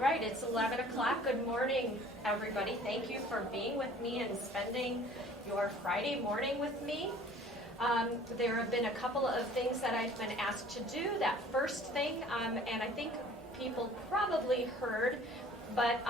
right, it's 11 o'clock. Good morning, everybody. Thank you for being with me and spending your Friday morning with me. There have been a couple of things that I've been asked to do. That first thing, and I think people probably heard, but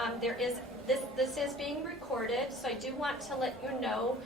this is being recorded, so I do want to let you know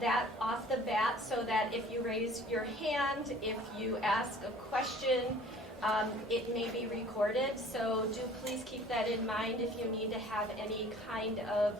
that off the bat, so that if you raise your hand, if you ask a question, it may be recorded. So do please keep that in mind if you need to have any kind of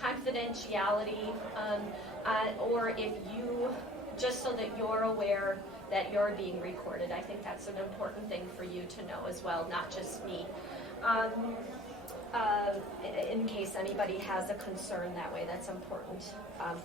confidentiality, or if you, just so that you're aware that you're being recorded. I think that's an important thing for you to know as well, not just me. In case anybody has a concern that way, that's important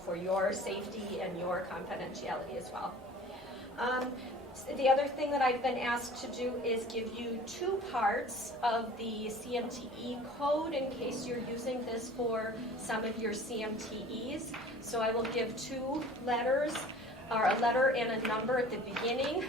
for your safety and your confidentiality as well. The other thing that I've been asked to do is give you 2 parts of the CMTE code in case you're using this for some of your CMTEs. So I will give 2 letters, or a letter and a number at the beginning.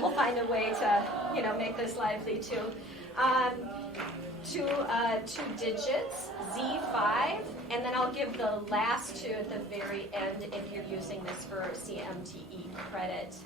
We'll find a way to, make this lively too. 2 digits, Z5, and then I'll give the last 2 at the very end if you're using this for CMTE credit.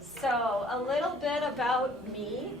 So a little bit about me.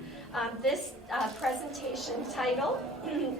This presentation title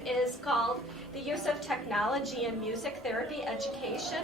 is called The Use of Technology in Music Therapy Education.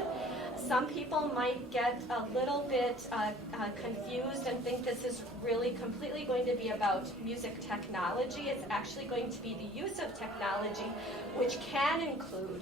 Some people might get a little bit confused and think this is really completely going to be about music technology. It's actually going to be the use of technology, which can include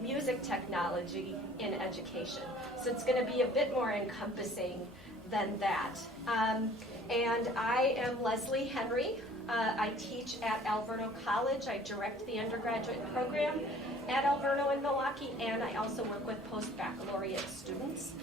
music technology in education. So it's going to be a bit more encompassing than that. And I am Leslie Henry. I teach at Alverno College. I direct the undergraduate program at Alverno in Milwaukee, and I also work with post-baccalaureate students.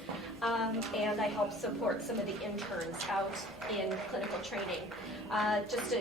And I help support some of the interns out in clinical training. Just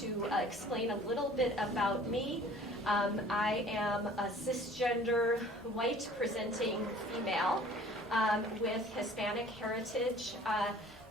to explain a little bit about me, I am a cisgender, white presenting female with Hispanic heritage.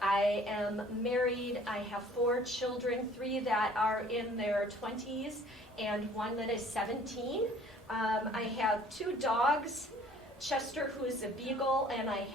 I am married. I have 4 children, 3 that are in their 20s and 1 that is 17. I have 2 dogs, Chester, who is a beagle, and I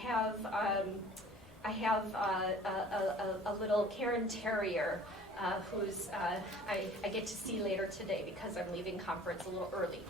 have a little Cairn Terrier who's I get to see later today because I'm leaving conference a little early.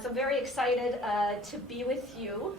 So I'm very excited to be with you.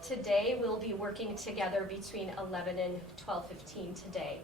Today we'll be working together between 11 and 12:15 today.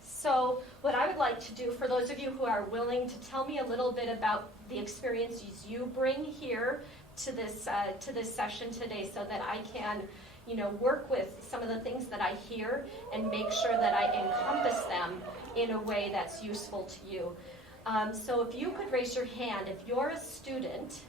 So what I would like to do, for those of you who are willing to tell me a little bit about the experiences you bring here to this session today, so that I can, work with some of the things that I hear and make sure that I encompass them in a way that's useful to you. So if you could raise your hand, if you're a student.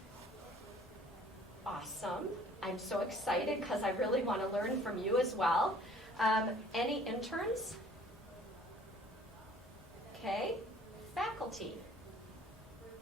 Awesome. I'm so excited because I really want to learn from you as well. Any interns? Okay. Faculty.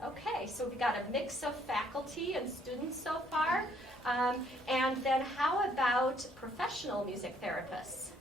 Okay, so we got a mix of faculty and students so far. And then how about professional music therapists?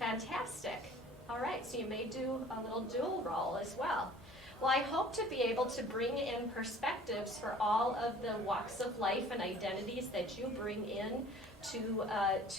Fantastic. All right, so you may do a little dual role as well. Well, I hope to be able to bring in perspectives for all of the walks of life and identities that you bring in to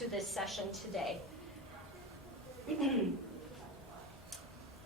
this session today. There's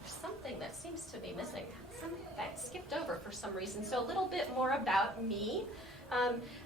something that seems to be missing. That skipped over for some reason. So a little bit more about me.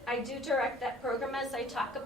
I do direct that program, as I talked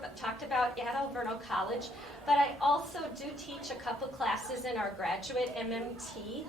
about at Alverno College, but I also do teach a couple classes in our graduate MMT.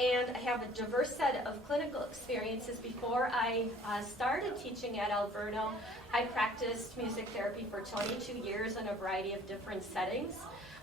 And I have a diverse set of clinical experiences. Before I started teaching at Alverno, I practiced music therapy for 22 years in a variety of different settings.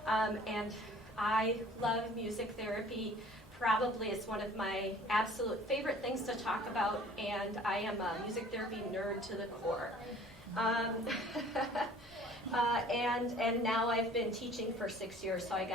And I love music therapy. Probably it's one of my absolute favorite things to talk about, and I am a music therapy nerd to the core. And now I've been teaching for 6 years, so I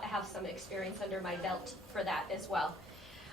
have some experience under my belt for that as well.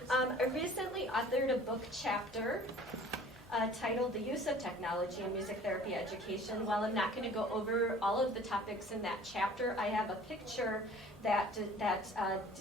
I recently authored a book chapter titled The Use of Technology in Music Therapy Education. While I'm not going to go over all of the topics in that chapter, I have a picture that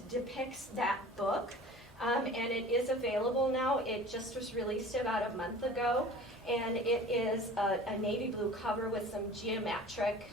depicts that book, and it is available now. It just was released about a month ago, and it is a navy blue cover with some geometric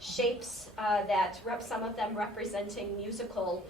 shapes that some of them representing musical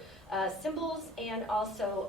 symbols and also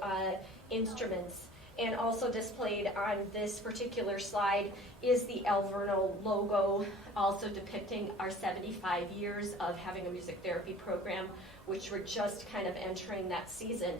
instruments. And also displayed on this particular slide is the Alverno logo, also depicting our 75 years of having a music therapy program, which we're just kind of entering that season.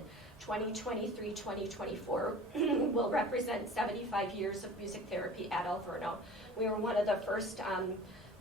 2023-2024 will represent 75 years of music therapy at Alverno. We were one of the first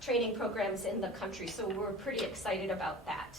training programs in the country, so we're pretty excited about that.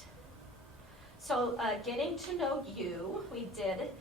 So getting to know you, we did.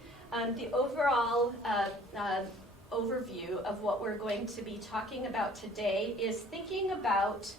The overall overview of what we're going to be talking about today is thinking about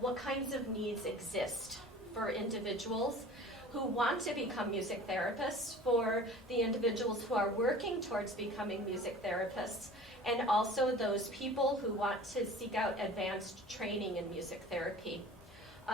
what kinds of needs exist for individuals who want to become music therapists, for the individuals who are working towards becoming music therapists, and also those people who want to seek out advanced training in music therapy.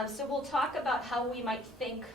So we'll talk about how we might think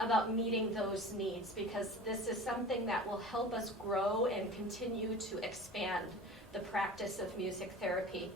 about meeting those needs, because this is something that will help us grow and continue to expand the practice of music therapy.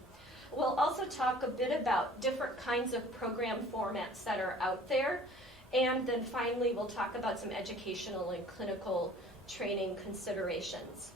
We'll also talk a bit about different kinds of program formats that are out there, and then finally we'll talk about some educational and clinical training considerations.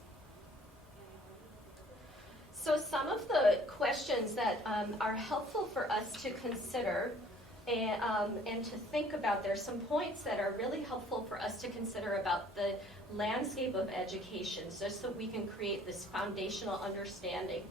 So some of the questions that are helpful for us to consider and to think about, there's some points that are really helpful for us to consider about the landscape of education, just so we can create this foundational understanding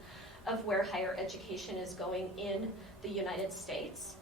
of where higher education is going in the United States.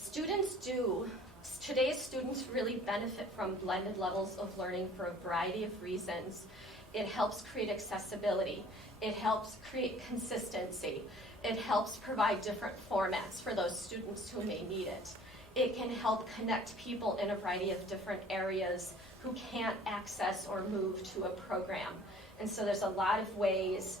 Today's students really benefit from blended levels of learning for a variety of reasons. It helps create accessibility. It helps create consistency. It helps provide different formats for those students who may need it. It can help connect people in a variety of different areas who can't access or move to a program. And so there's a lot of ways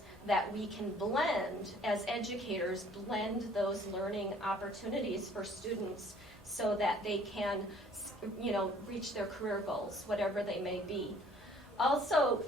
that we can blend, as educators, blend those learning opportunities for students so that they can, reach their career goals, whatever they may be. Also,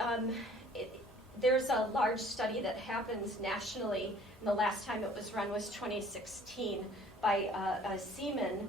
there's a large study that happens nationally, and the last time it was run was 2016 by Seaman,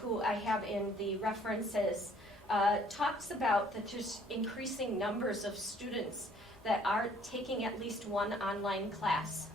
who I have in the references, talks about that there's increasing numbers of students that are taking at least one online class.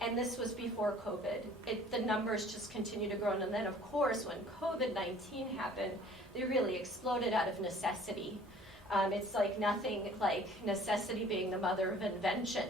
And this was before COVID. The numbers just continue to grow. And then, of course, when COVID-19 happened, they really exploded out of necessity. It's like nothing like necessity being the mother of invention.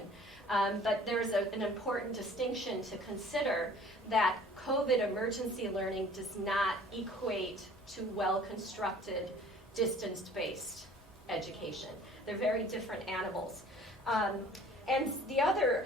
But there's an important distinction to consider, that COVID emergency learning does not equate to well-constructed, distance-based education. They're very different animals. And the other,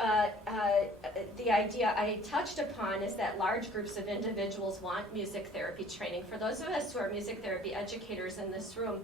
the idea I touched upon is that large groups of individuals want music therapy training. For those of us who are music therapy educators in this room,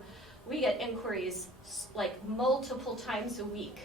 we get inquiries like multiple times a week.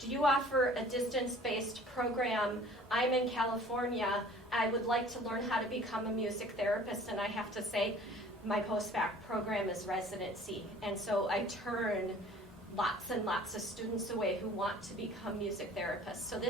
Do you offer a distance-based program? I'm in California. I would like to learn how to become a music therapist, and I have to say my post-bac program is residency. And so I turn lots and lots of students away who want to become music therapists. So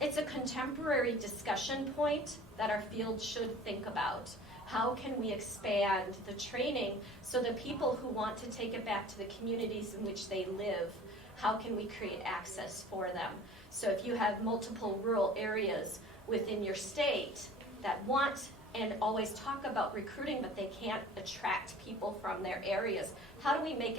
it's a contemporary discussion point that our field should think about. How can we expand the training so the people who want to take it back to the communities in which they live, how can we create access for them? So if you have multiple rural areas within your state that want and always talk about recruiting, but they can't attract people from their areas, how do we make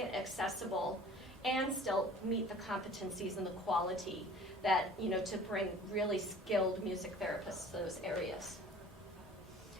it accessible and still meet the competencies and the quality that, to bring really skilled music therapists to those areas?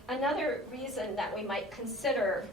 Another reason that we might consider,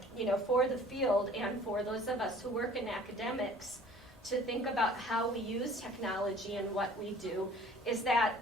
for the field and for those of us who work in academics to think about how we use technology and what we do, is that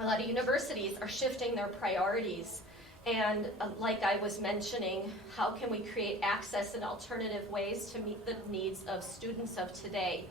a lot of universities are shifting their priorities. And like I was mentioning, how can we create access and alternative ways to meet the needs of students of today?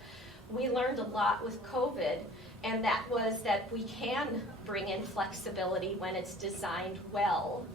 we learned a lot with COVID, and that was that we can bring in flexibility when it's designed well.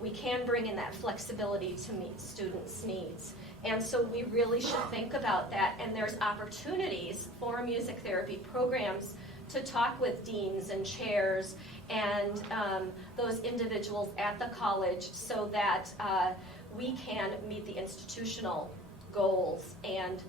We can bring in that flexibility to meet students' needs. And so we really should think about that, and there's opportunities for music therapy programs to talk with deans and chairs and those individuals at the college so that we can meet the institutional goals and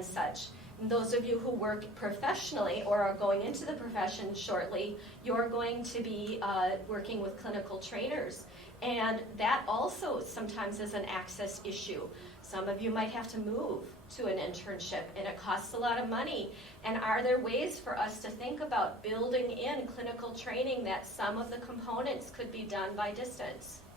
such. And those of you who work professionally or are going into the profession shortly, you're going to be working with clinical trainers. And that also sometimes is an access issue. Some of you might have to move to an internship, and it costs a lot of money. And are there ways for us to think about building in clinical training that some of the components could be done by distance?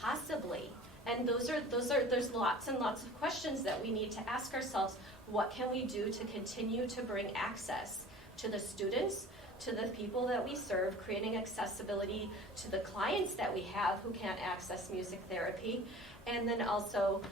Possibly. And there's lots and lots of questions that we need to ask ourselves. What can we do to continue to bring access to the students, to the people that we serve, creating accessibility to the clients that we have who can't access music therapy, and then also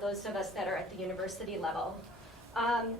those of us that are at the university level. And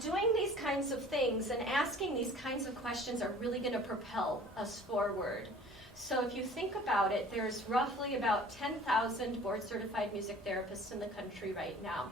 doing these kinds of things and asking these kinds of questions are really going to propel us forward. So if you think about it, there's roughly about 10,000 board-certified music therapists in the country right now.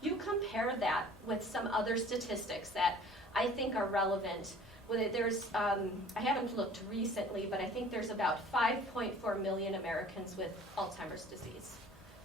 You compare that with some other statistics that I think are relevant. There's, I haven't looked recently, but I think there's about 5.4 million Americans with Alzheimer's disease.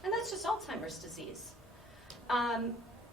And that's just Alzheimer's disease.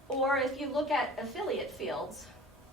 Or if you look at affiliate fields,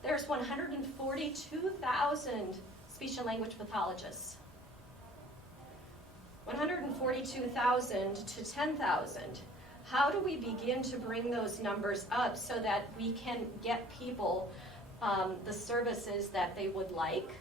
there's 142,000 speech and language pathologists. 142,000 to 10,000. How do we begin to bring those numbers up so that we can get people the services that they would like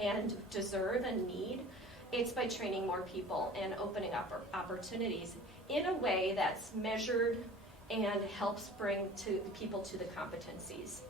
and deserve and need? It's by training more people and opening up opportunities in a way that's measured and helps bring people to the competencies.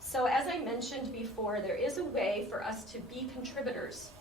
So as I mentioned before, there is a way for us to be contributors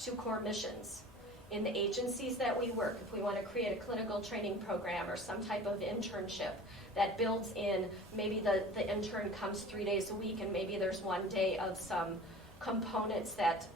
to core missions in the agencies that we work. If we want to create a clinical training program or some type of internship that builds in, maybe the intern comes 3 days a week and maybe there's 1 day of some components that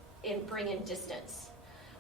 bring in distance.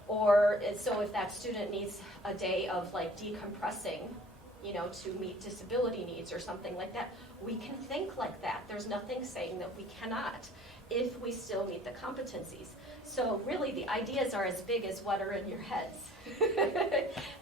Or so if that student needs a day of like decompressing, to meet disability needs or something like that, we can think like that. There's nothing saying that we cannot if we still meet the competencies. So really the ideas are as big as what are in your heads.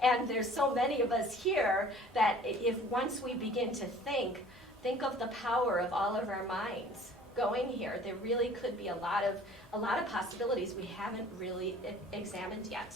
And there's so many of us here that if once we begin to think of the power of all of our minds going here, there really could be a lot of possibilities we haven't really examined yet.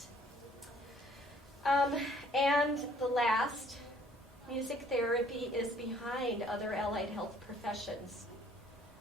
And the last, music therapy is behind other allied health professions.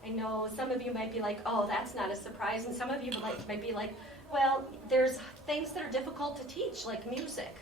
I know some of you might be like, oh, that's not a surprise, and some of you might be like, well, there's things that are difficult to teach, like music,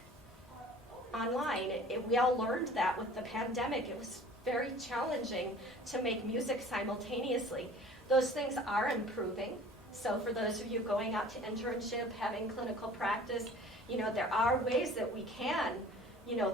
online. We all learned that with the pandemic. It was very challenging to make music simultaneously. Those things are improving. So for those of you going out to internship, having clinical practice, there are ways that we can,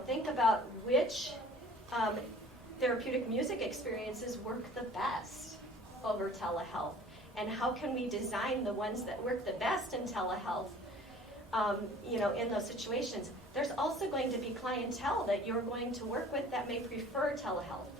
think about which therapeutic music experiences work the best over telehealth, and how can we design the ones that work the best in telehealth, in those situations. There's also going to be clientele that you're going to work with that may prefer telehealth.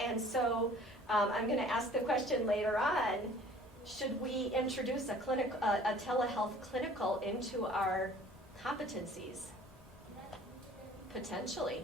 And so I'm going to ask the question later on, should we introduce a telehealth clinical into our competencies? Potentially.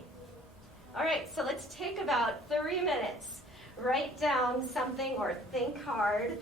All right, so let's take about 3 minutes. Write down something or think hard.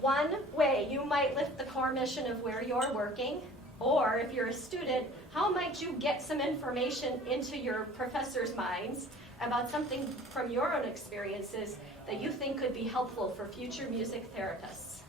One way you might lift the core mission of where you're working, or if you're a student, how might you get some information into your professors' minds about something from your own experiences that you think could be helpful for future music therapists?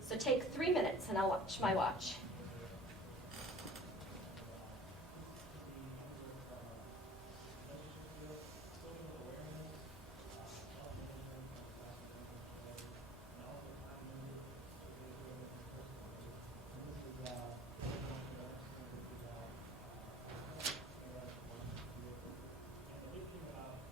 So take 3 minutes and I'll watch my watch.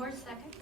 more seconds.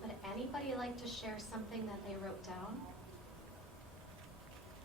Would anybody like to share something that they wrote down?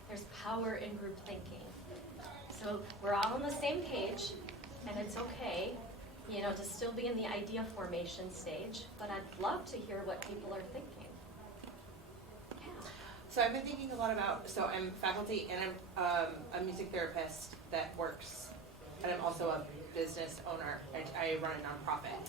There's power in group thinking. So we're all on the same page, and it's okay, to still be in the idea formation stage, but I'd love to hear what people are thinking. Yeah. So I've been thinking a lot about, so I'm faculty and I'm a music therapist that works, and I'm also a business owner. I run a nonprofit.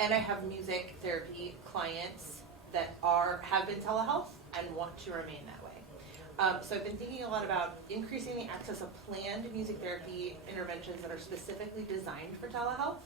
And I have music therapy clients that have been telehealth and want to remain that way. So I've been thinking a lot about increasing the access of planned music therapy interventions that are specifically designed for telehealth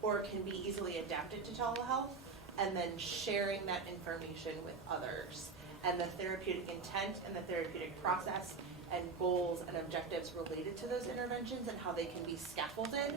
or can be easily adapted to telehealth, and then sharing that information with others and the therapeutic intent and the therapeutic process and goals and objectives related to those interventions and how they can be scaffolded,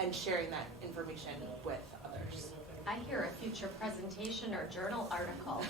and sharing that information with others. I hear a future presentation or journal article.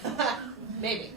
Maybe.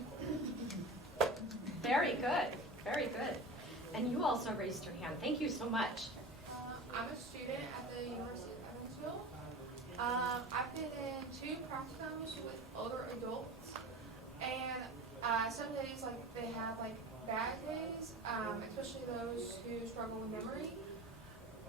Very good, very good. And you also raised your hand. Thank you so much. I'm a student at the University of Evansville. I've been in 2 practicums with older adults, and some days they have bad days, especially those who struggle with memory.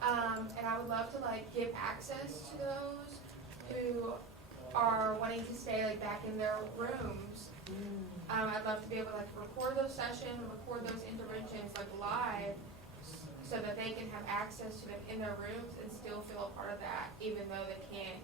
And I would love to give access to those who are wanting to stay back in their rooms. I'd love to be able to record those sessions, record those interventions live, so that they can have access to them in their rooms and still feel a part of that, even though they can't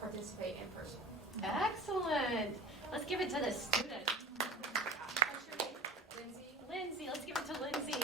participate in person. Excellent. Let's give it to the student. What's your name? Lindsay. Lindsay, let's give it to Lindsay.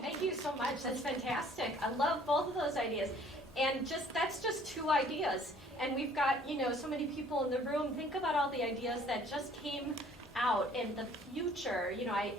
Thank you so much. That's fantastic. I love both of those ideas. And that's just 2 ideas. And we've got, so many people in the room. Think about all the ideas that just came out in the future. I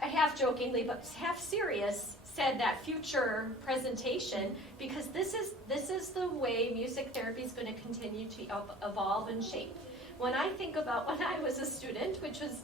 half jokingly, but half serious, said that future presentation, because this is the way music therapy is going to continue to evolve and shape. When I think about when I was a student, which was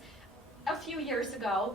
a few years ago,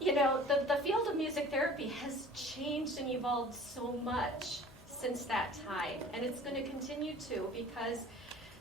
the field of music therapy has changed and evolved so much since that time, and it's going to continue to, because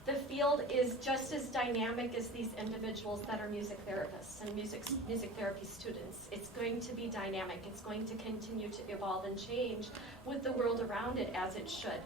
the field is just as dynamic as these individuals that are music therapists and music therapy students. It's going to be dynamic. It's going to continue to evolve and change with the world around it, as it should,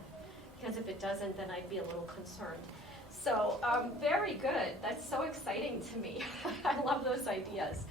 because if it doesn't, then I'd be a little concerned. So very good. That's so exciting to me. I love those ideas.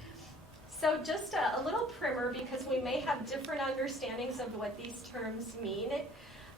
So just a little primer, because we may have different understandings of what these terms mean.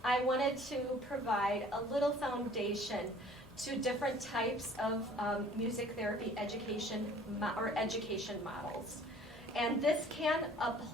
I wanted to provide a little foundation to different types of music therapy education education models. And this can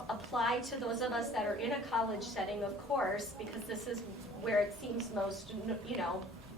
apply to those of us that are in a college setting, of course, because this is where it seems most,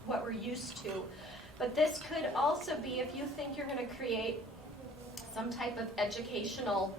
what we're used to. But this could also be if you think you're going to create some type of educational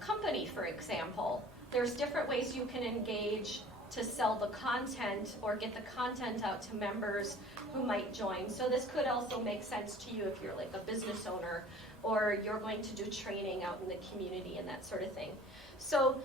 company, for example. There's different ways you can engage to sell the content or get the content out to members who might join. So this could also make sense to you if you're a business owner or you're going to do training out in the community and that sort of thing. So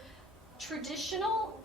traditional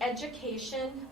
education,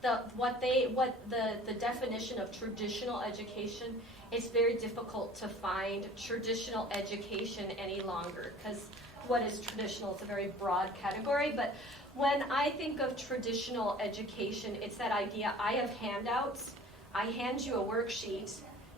the definition of traditional education, it's very difficult to find traditional education any longer, because what is traditional is a very broad category. But when I think of traditional education, it's that idea, I have handouts, I hand you a worksheet,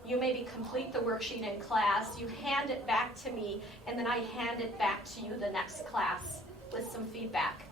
you maybe complete the worksheet in class, you hand it back to me, and then I hand it back to you the next class with some feedback.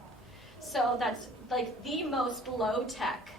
So that's the most low-tech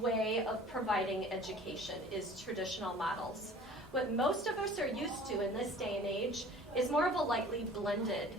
way of providing education is traditional models. What most of us are used to in this day and age is more of a lightly blended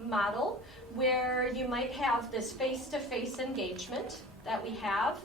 model where you might have this face-to-face engagement that we have.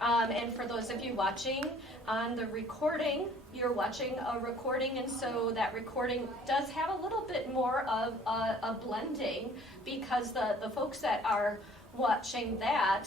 And for those of you watching on the recording, you're watching a recording, and so that recording does have a little bit more of a blending, because the folks that are watching that,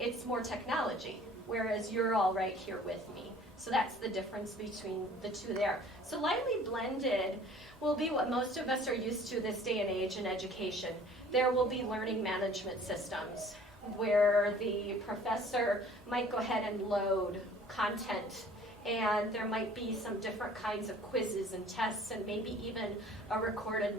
it's more technology, whereas you're all right here with me. So that's the difference between the two there. So lightly blended will be what most of us are used to this day and age in education. There will be learning management systems where the professor might go ahead and load content, and there might be some different kinds of quizzes and tests, and maybe even a recorded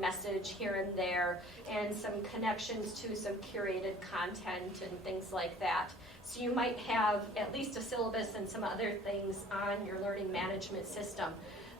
message here and there, and some connections to some curated content and things like that. So you might have at least a syllabus and some other things on your learning management system.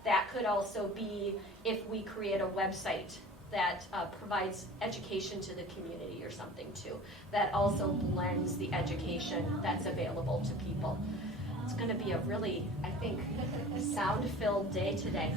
That could also be if we create a website that provides education to the community or something too. That also blends the education that's available to people. It's going to be a really, I think, sound-filled day today.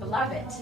Love it.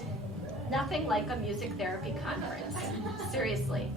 Nothing like a music therapy conference, seriously.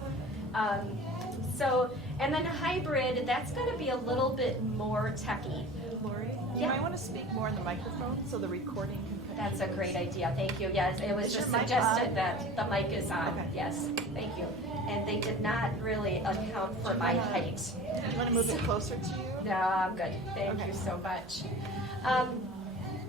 And then hybrid, that's going to be a little bit more techy. Lori, you Yeah. might want to speak more in the microphone so the recording can pick That's a great idea, thank you. Yes, it was Is just your mic suggested on? that the mic is on, Okay. yes, thank you. And they did not really account for my height. Do you want to move it closer to you? No, I'm good, thank Okay. you so much.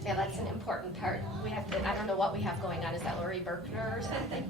Yeah, that's an important part. We have to, I don't know what we have going on, is that Lori Berkner or something?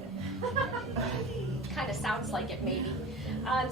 Kind of sounds like it maybe.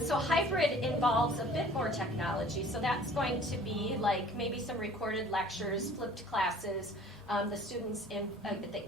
So hybrid involves a bit more technology, so that's going to be like maybe some recorded lectures, flipped classes. The students,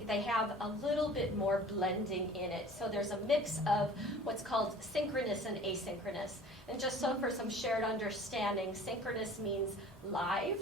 they have a little bit more blending in it. So there's a mix of what's called synchronous and asynchronous. And just so for some shared understanding, synchronous means live,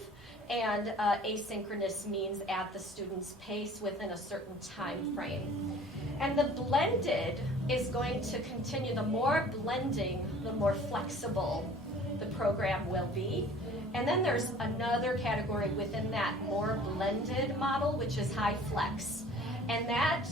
and asynchronous means at the student's pace within a certain time frame. And the blended is going to continue. The more blending, the more flexible the program will be. And then there's another category within that more blended model, which is high flex. And that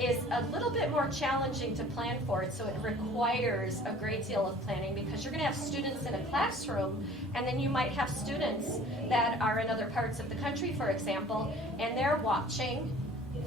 is a little bit more challenging to plan for it, so it requires a great deal of planning because you're going to have students in a classroom, and then you might have students that are in other parts of the country, for example, and they're watching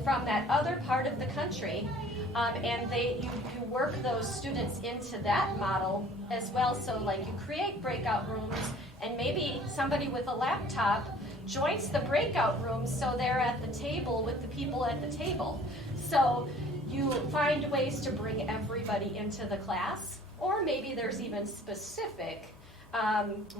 from that other part of the country, and you work those students into that model as well. So like you create breakout rooms, and maybe somebody with a laptop joins the breakout room so they're at the table with the people at the table. So you find ways to bring everybody into the class, or maybe there's even specific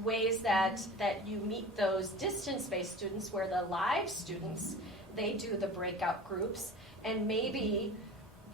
ways that you meet those distance-based students where the live students, they do the breakout groups, and maybe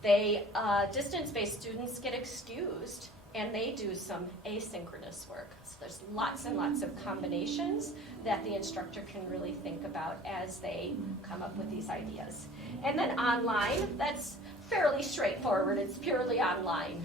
they distance-based students get excused and they do some asynchronous work. So there's lots and lots of combinations that the instructor can really think about as they come up with these ideas. And then online, that's fairly straightforward. It's purely online.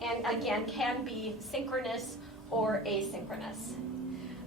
And again, can be synchronous or asynchronous.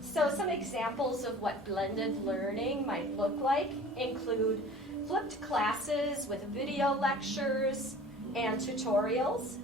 So some examples of what blended learning might look like include flipped classes with video lectures and tutorials,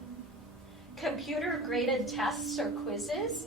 computer-graded tests or quizzes,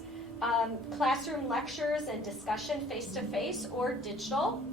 classroom lectures and discussion face-to-face or digital,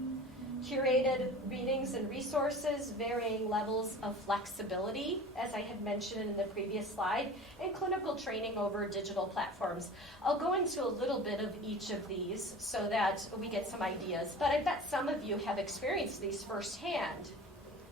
curated readings and resources, varying levels of flexibility, as I had mentioned in the previous slide, and clinical training over digital platforms. I'll go into a little bit of each of these so that we get some ideas, but I bet some of you have experienced these firsthand.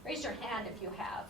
Raise your hand if you have.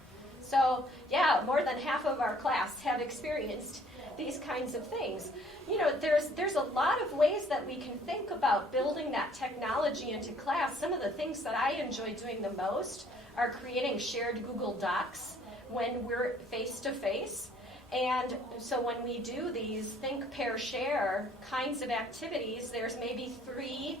So yeah, more than half of our class have experienced these kinds of things. You know, there's a lot of ways that we can think about building that technology into class. Some of the things that I enjoy doing the most are creating shared Google Docs when we're face-to-face. And so when we do these think, pair, share kinds of activities, there's maybe 3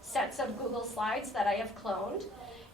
sets of Google Slides that I have cloned.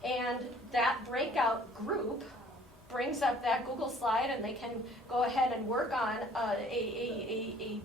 And that breakout group brings up that Google slide, and they can go ahead and work on a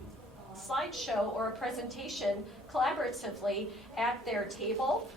slideshow or a presentation collaboratively at their table.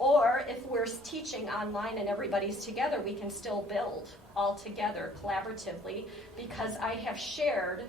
Or if we're teaching online and everybody's together, we can still build all together collaboratively because I have shared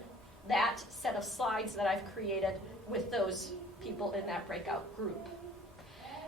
that set of slides that I've created with those people in that breakout group.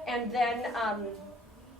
And then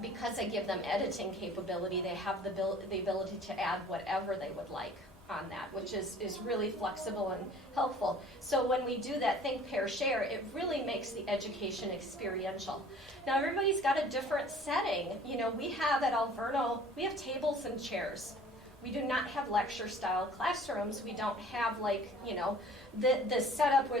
because I give them editing capability, they have the ability to add whatever they would like on that, which is really flexible and helpful. So when we do that think, pair, share, it really makes the education experiential. Now everybody's got a different setting. You know, we have at Alverno, we have tables and chairs. We do not have lecture style classrooms. We don't have like, you know, the setup where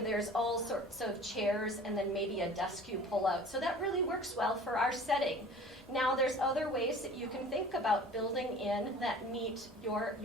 there's all sorts of chairs and then maybe a desk you pull out. So that really works well for our setting. Now there's other ways that you can think about building in that meet your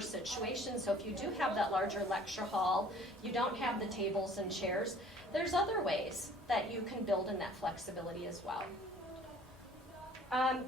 situation. So if you do have that larger lecture hall, you don't have the tables and chairs, there's other ways that you can build in that flexibility as well.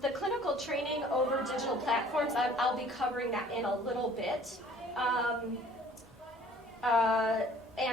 The clinical training over digital platforms, I'll be covering that in a little bit. And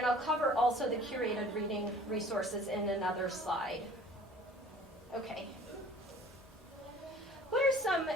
I'll cover also the curated reading resources in another slide. Okay. What are some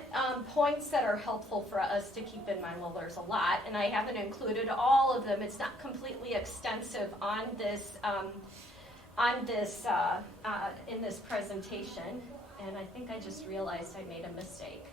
points that are helpful for us to keep in mind? Well, there's a lot, and I haven't included all of them. It's not completely extensive on this in this presentation. And I think I just realized I made a mistake.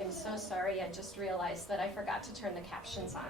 I'm so sorry, I just realized that I forgot to turn the captions on.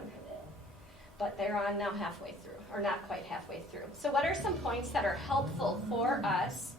But they're on now halfway through, or not quite halfway through. So what are some points that are helpful for us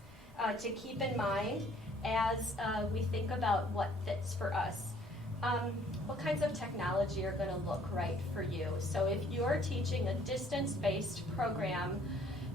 to keep in mind as we think about what fits for us? What kinds of technology are going to look right for you? So if you're teaching a distance-based program,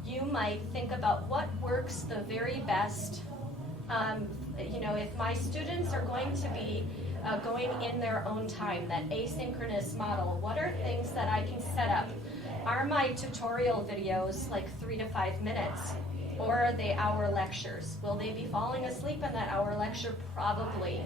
you might think about what works the very best. You know, if my students are going to be going in their own time, that asynchronous model, what are things that I can set up? Are my tutorial videos like 3 to 5 minutes? Or are they hour lectures? Will they be falling asleep in that hour lecture? Probably.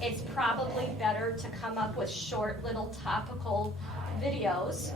It's probably better to come up with short little topical videos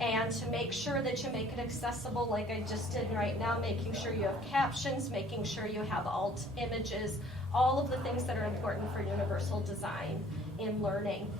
and to make sure that you make it accessible like I just did right now, making sure you have captions, making sure you have alt images, all of the things that are important for universal design in learning.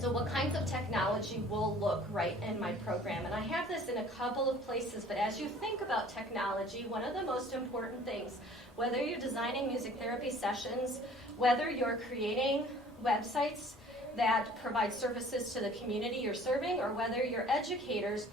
So what kinds of technology will look right in my program? And I have this in a couple of places, but as you think about technology, one of the most important things, whether you're designing music therapy sessions, whether you're creating websites that provide services to the community you're serving, or whether you're educators,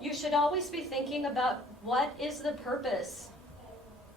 you should always be thinking about what is the purpose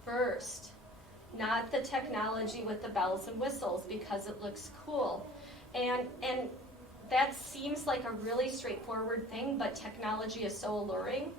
first, not the technology with the bells and whistles because it looks cool. And that seems like a really straightforward thing, but technology is so alluring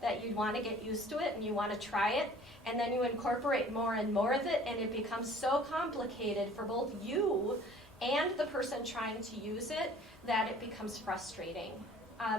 that you want to get used to it and you want to try it, and then you incorporate more and more of it, and it becomes so complicated for both you and the person trying to use it that it becomes frustrating.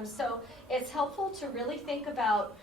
So it's helpful to really think about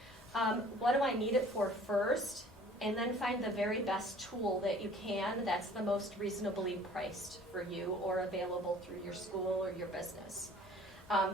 what do I need it for first, and then find the very best tool that you can that's the most reasonably priced for you or available through your school or your business.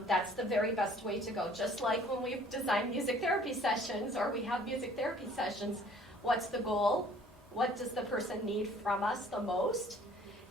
That's the very best way to go. Just like when we design music therapy sessions or we have music therapy sessions, what's the goal? What does the person need from us the most?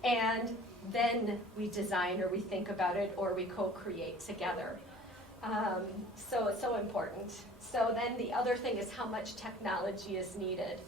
And then we design or we think about it or we co-create together. So important. So then the other thing is how much technology is needed.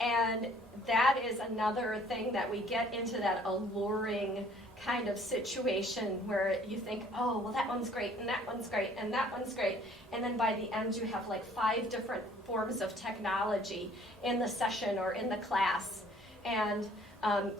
And that is another thing that we get into that alluring kind of situation where you think, oh, well, that one's great, and that one's great, and that one's great. And then by the end, you have like 5 different forms of technology in the session or in the class. And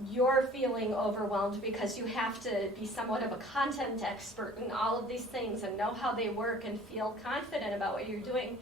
you're feeling overwhelmed because you have to be somewhat of a content expert in all of these things and know how they work and feel confident about what you're doing.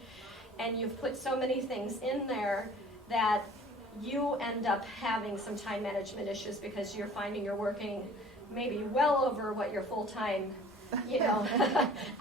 And you've put so many things in there that you end up having some time management issues because you're finding you're working maybe well over what your full-time,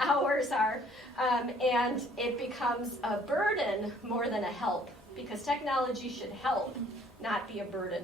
hours are. And it becomes a burden more than a help because technology should help, not be a burden.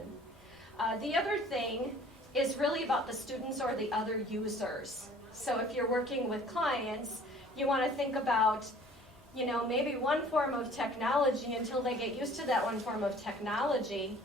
The other thing is really about the students or the other users. So if you're working with clients, you want to think about, maybe one form of technology until they get used to that one form of technology,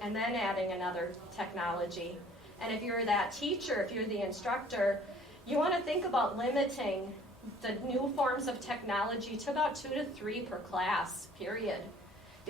and then adding another technology. And if you're that teacher, if you're the instructor, you want to think about limiting the new forms of technology to about 2 to 3 per class, period.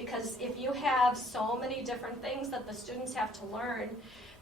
because if you have so many different things that the students have to learn,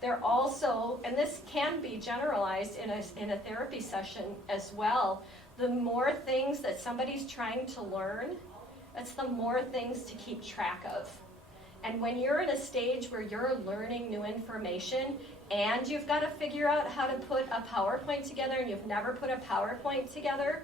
they're also, and this can be generalized in a therapy session as well, the more things that somebody's trying to learn, it's the more things to keep track of. And when you're in a stage where you're learning new information and you've got to figure out how to put a PowerPoint together and you've never put a PowerPoint together,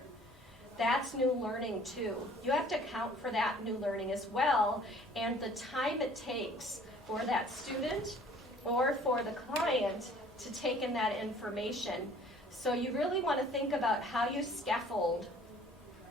that's new learning too. You have to account for that new learning as well, and the time it takes for that student or for the client to take in that information. So you really want to think about how you scaffold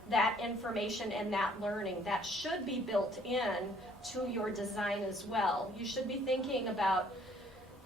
that information and that learning. That should be built in to your design as well. You should be thinking about,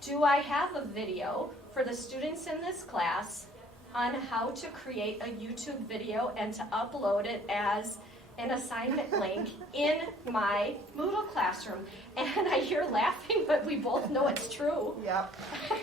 do I have a video for the students in this class on how to create a YouTube video and to upload it as an assignment link in my Moodle classroom? And I hear laughing, but we both know it's true. Yep.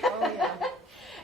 Oh, yeah.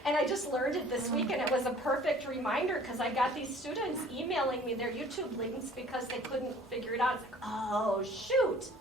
And I just learned it this week, and it was a perfect reminder because I got these students emailing me their YouTube links because they couldn't figure it out. It's like, oh, shoot.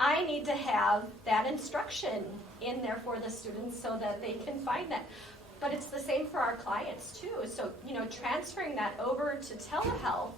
I need to have that instruction in there for the students so that they can find that. But it's the same for our clients too. So, transferring that over to telehealth,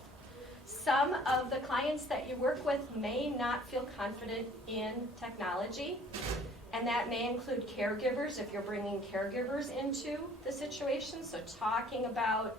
some of the clients that you work with may not feel confident in technology. And that may include caregivers if you're bringing caregivers into the situation. So talking about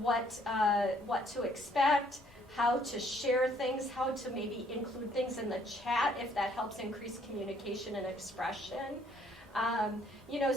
what to expect, how to share things, how to maybe include things in the chat if that helps increase communication and expression.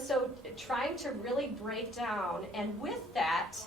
So trying to really break down, and with that,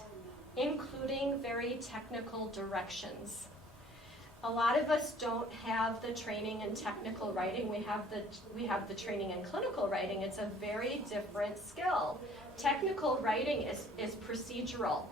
including very technical directions. A lot of us don't have the training in technical writing. We have the training in clinical writing. It's a very different skill. Technical writing is procedural,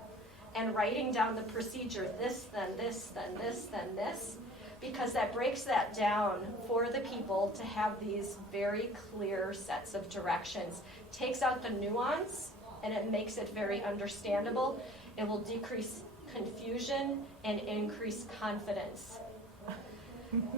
and writing down the procedure, this, then this, then this, then this, because that breaks that down for the people to have these very clear sets of directions. Takes out the nuance, and it makes it very understandable. It will decrease confusion and increase confidence.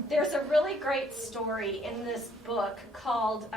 There's a really great story in this book called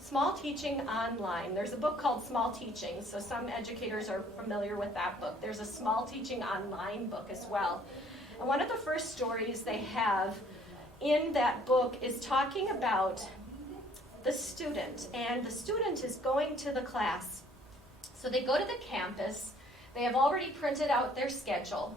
Small Teaching Online. There's a book called Small Teaching, so some educators are familiar with that book. There's a Small Teaching Online book as well. And one of the first stories they have in that book is talking about the student, and the student is going to the class. So they go to the campus. They have already printed out their schedule.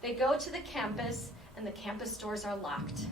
They go to the campus, and the campus doors are locked.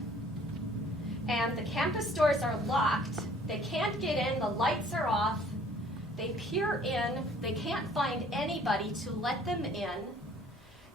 And the campus doors are locked. They can't get in. The lights are off. They peer in. They can't find anybody to let them in.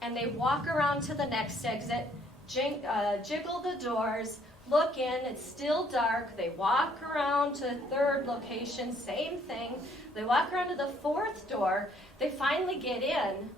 And they walk around to the next exit, jiggle the doors, look in. It's still dark. They walk around to the third location, same thing. They walk around to the fourth door. They finally get in.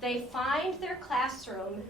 They find their classroom,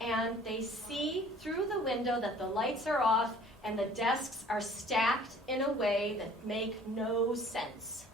and they see through the window that the lights are off and the desks are stacked in a way that make no sense.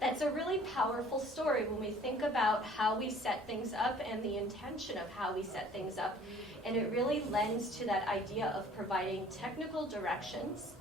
That's a really powerful story when we think about how we set things up and the intention of how we set things up. And it really lends to that idea of providing technical directions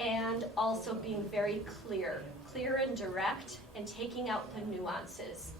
and also being very clear and direct, and taking out the nuances.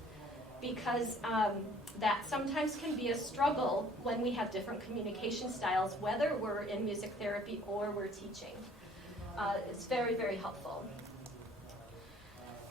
Because that sometimes can be a struggle when we have different communication styles, whether we're in music therapy or we're teaching. It's very, very helpful.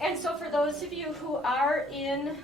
And so for those of you who are in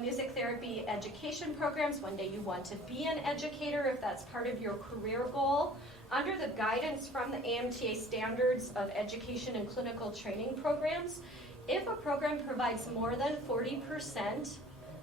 music therapy education programs, one day you want to be an educator if that's part of your career goal, under the guidance from the AMTA Standards of Education and Clinical Training Programs, if a program provides more than 40%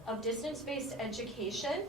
of distance-based education,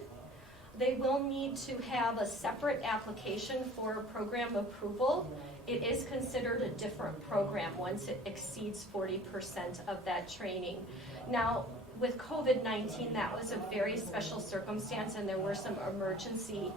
they will need to have a separate application for program approval. It is considered a different program once it exceeds 40% of that training. Now, with COVID-19, that was a very special circumstance, and there were some emergency,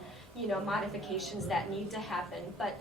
modifications that need to happen. But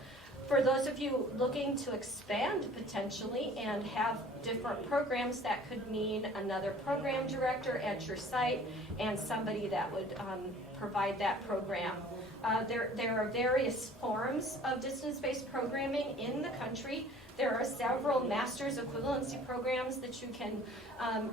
For those of you looking to expand potentially and have different programs, that could mean another program director at your site and somebody that would provide that program. There are various forms of distance-based programming in the country. There are several master's equivalency programs that you can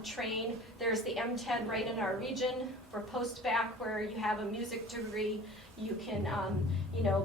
train. There's the MTED right in our region for post-bac, where you have a music degree. You can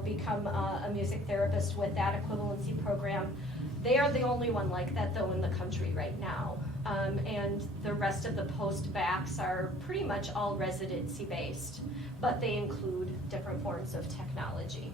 become a music therapist with that equivalency program. They are the only one like that, though, in the country right now. And the rest of the post-bacs are pretty much all residency-based, but they include different forms of technology.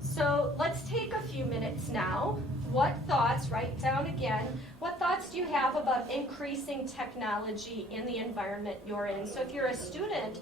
So let's take a few minutes now. What thoughts, write down again, what thoughts do you have about increasing technology in the environment you're in? So if you're a student,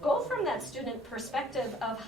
go from that student perspective of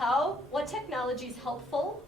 what technology is helpful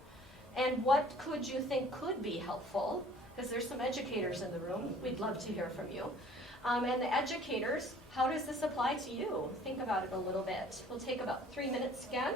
and what could you think could be helpful, because there's some educators in the room. We'd love to hear from you. And the educators, how does this apply to you? Think about it a little bit. We'll take about 3 minutes again.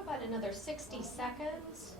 About another 60 seconds.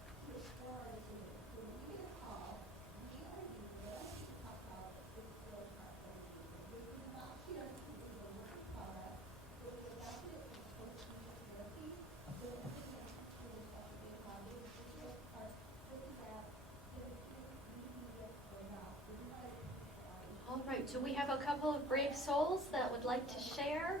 All right, do we have a couple of brave souls that would like to share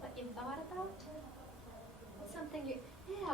what you thought about?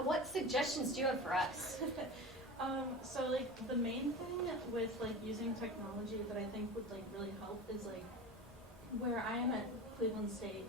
What suggestions do you have for us? So like the main thing with like using technology that I think would like really help is like where I am at Cleveland State,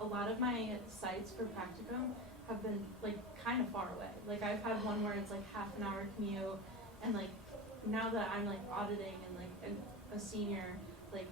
a lot of my sites for practicum have been like kind of far away. Like I've had one where it's like half an hour commute, and like now that I'm like auditing and like a senior, like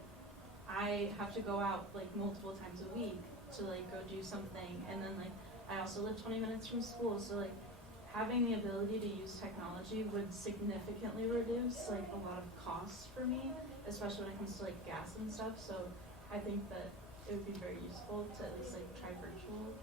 I have to go out like multiple times a week to like go do something, and then like I also live 20 minutes from school, so like having the ability to use technology would significantly reduce like a lot of costs for me, especially when it comes to like gas and stuff. So I think that it would be very useful to at least like try virtual.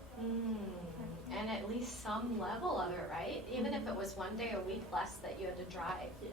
And at least some level of it, right? Even if it was one day a week less that you had to drive. Yeah.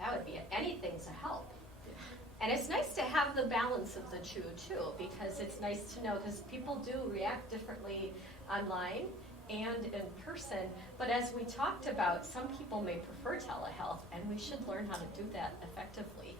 That would be anything to help. Yeah. And it's nice to have the balance of the two too, because it's nice to know, because people do react differently online and in person. But as we talked about, some people may prefer telehealth, and we should learn how to do that effectively.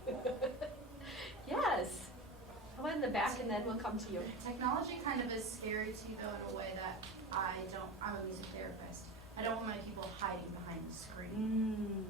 Yes. Go in the back, and then we'll come to you. Technology kind of is scary to you, though, in a way that I'm a music therapist. I don't want my people hiding behind the screen.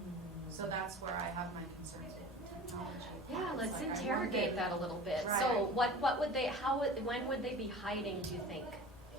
So that's where I have my concerns with technology. Yeah, It's let's like, I want interrogate them- that a little bit. Right. So what would they, when would they be hiding, do you think?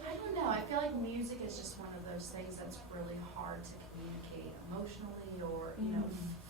I don't know. I feel like music is just one of those things that's really hard to communicate emotionally, or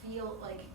feel like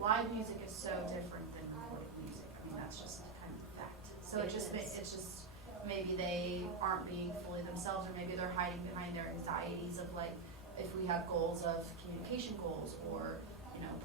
live music is so different than recorded music. I mean, that's just kind of a fact. So It it's just maybe they aren't being fully themselves, or maybe they're hiding behind their anxieties of like if we have goals of communication goals, or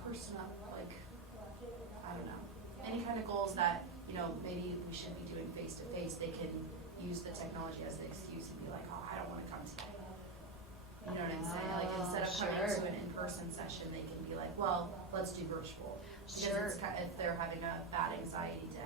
personal, like I don't know, any kind of goals that maybe we should be doing face to face. They can use the technology as the excuse and be like, oh, I don't want to come today. You know what I'm saying? Like instead of coming to an in-person session, they can be like, well, let's do virtual. Because if they're having a bad anxiety day.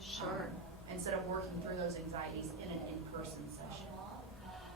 Sure. Instead of working through those anxieties in an in-person session.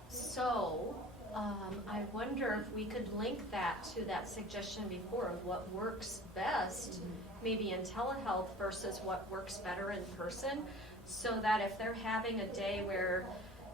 So, I wonder if we could link that to that suggestion before of what works best, maybe in telehealth versus what works better in person, so that if they're having a day where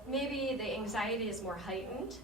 maybe the anxiety is more heightened,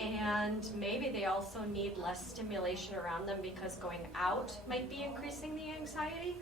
and maybe they also need less stimulation around them because going out might be increasing the anxiety,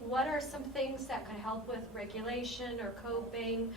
what are some things that could help with regulation or coping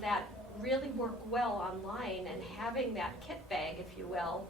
that really work well online, and having that kit bag, if you will,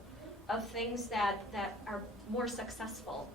of things that are more successful,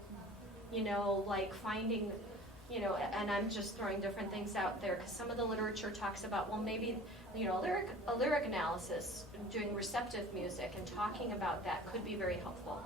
you know, like finding, you know, and I'm just throwing different things out there because some of the literature talks about, well, maybe, you know, a lyric analysis, doing receptive music and talking about that could be very helpful.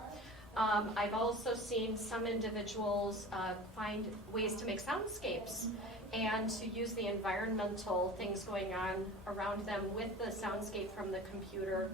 I've also seen some individuals find ways to make soundscapes and to use the environmental things going on around them with the soundscape from the computer.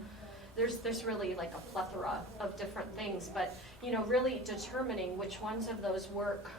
There's really like a plethora of different things, but you know, really determining which ones of those work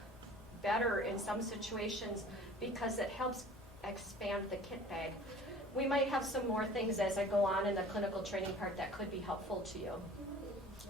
better in some situations, because it helps expand the kit bag. We might have some more things as I go on in the clinical training part that could be helpful to you.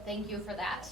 Thank you for that.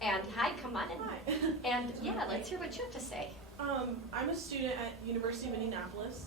And hi, come on in. Hi. And yeah, let's hear what you have to say. I'm a student at University of Indianapolis,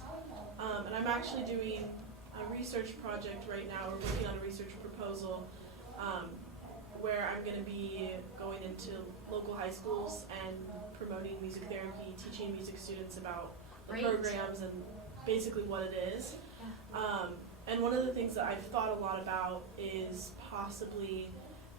and I'm actually doing a research project right now. We're working on a research proposal where I'm going to be going into local high schools and promoting music therapy, teaching music students about the Great. programs and basically what it is. And one of the things that I've thought a lot about is possibly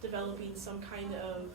developing some kind of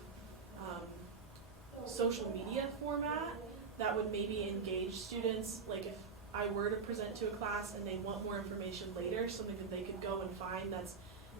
social media format that would maybe engage students. Like if I were to present to a class and they want more information later, something that they could go and find that's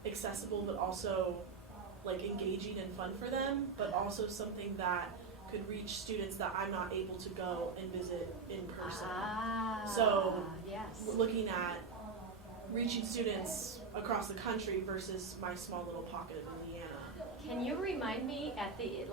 accessible but also like engaging and fun for them, but also something that could reach students that I'm not able to go and visit in person. So yes. looking at reaching students across the country versus my small little pocket of Indiana. Can you remind me at the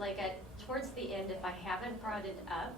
towards the end, if I haven't brought it up,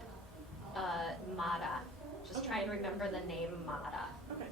Mata. Just try and remember the name Mata. Okay.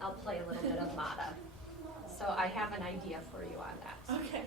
I'll play a little bit of Mata. So I have an idea for you on that. Okay.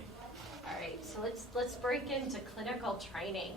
All right. So let's break into clinical training,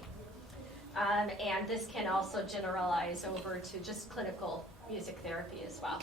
and this can also generalize over to just clinical music therapy as well.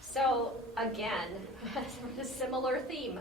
So again, a similar theme.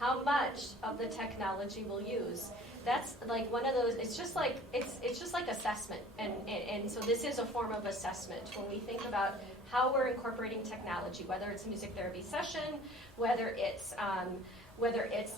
How much of the technology we'll use? That's like one of those. It's just like assessment, and so this is a form of assessment when we think about how we're incorporating technology, whether it's a music therapy session, whether it's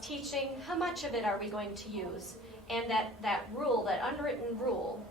teaching. How much of it are we going to use? And that rule, that unwritten rule.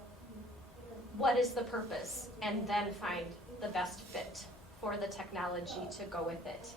What is the purpose? And then find the best fit for the technology to go with it,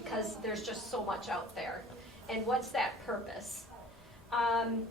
because there's just so much out there. And what's that purpose? And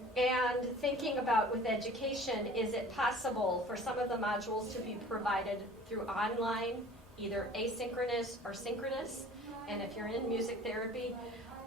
thinking about with education, is it possible for some of the modules to be provided through online, either asynchronous or synchronous? And if you're in music therapy,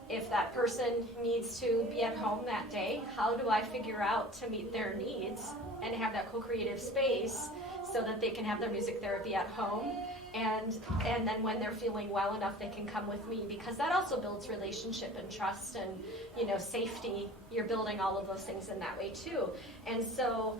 if that person needs to be at home that day, how do I figure out to meet their needs and have that co-creative space so that they can have their music therapy at home? And then when they're feeling well enough, they can come with me, because that also builds relationship and trust and, you know, safety. You're building all of those things in that way too. And so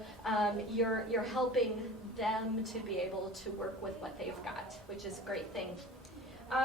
you're helping them to be able to work with what they've got, which is a great thing.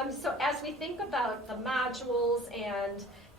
So as we think about the modules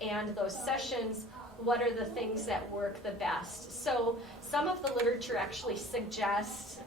and those sessions, what are the things that work the best? So some of the literature actually suggests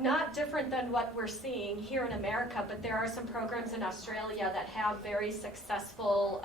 not different than what we're seeing here in America, but there are some programs in Australia that have very successful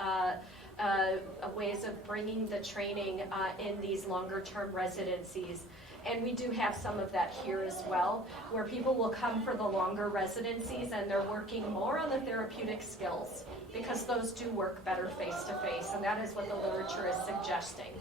ways of bringing the training in these longer-term residencies. And we do have some of that here as well, where people will come for the longer residencies and they're working more on the therapeutic skills, because those do work better face-to-face, and that is what the literature is suggesting.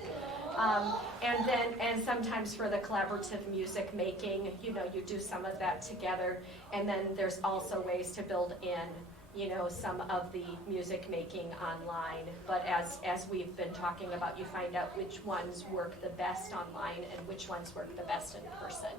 And sometimes for the collaborative music making, you know, you do some of that together, and then there's also ways to build in some of the music making online. But as we've been talking about, you find out which ones work the best online and which ones work the best in person.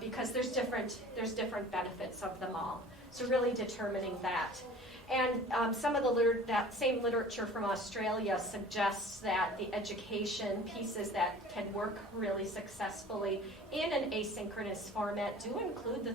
Because there's different benefits of them all. So really determining that. And some of that same literature from Australia suggests that the education pieces that can work really successfully in an asynchronous format do include the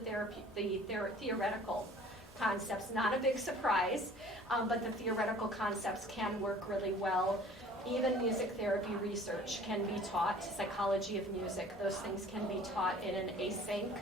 theoretical concepts. Not a big surprise, but the theoretical concepts can work really well. Even music therapy research can be taught, psychology of music, those things can be taught in an async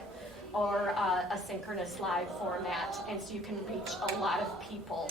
or a synchronous live format, and so you can reach a lot of people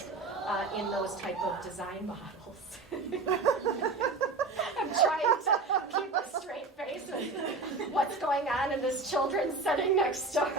in those type of design models. I'm trying to keep a straight face with what's going on in this children's setting next door.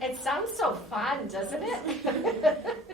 It sounds so fun, doesn't it?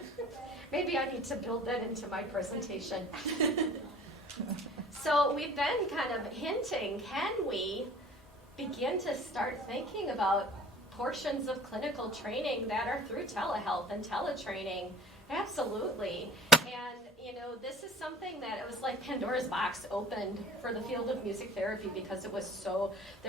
Maybe I need to build that into my presentation. So we've been kind of hinting, can we begin to start thinking about portions of clinical training that are through telehealth and teletraining? Absolutely. And, this is something that it was like Pandora's box opened for the field of music therapy because there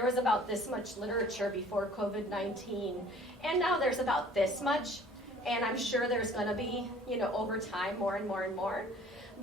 was about this much literature before COVID-19, and now there's about this much, and I'm sure there's going to be, over time, more and more and more.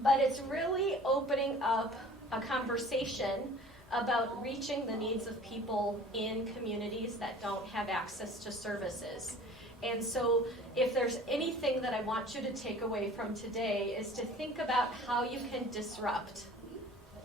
But it's really opening up a conversation about reaching the needs of people in communities that don't have access to services. And so if there's anything that I want you to take away from today is to think about how you can disrupt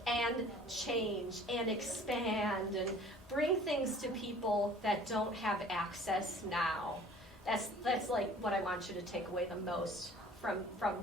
and change and expand and bring things to people that don't have access now. That's like what I want you to take away the most from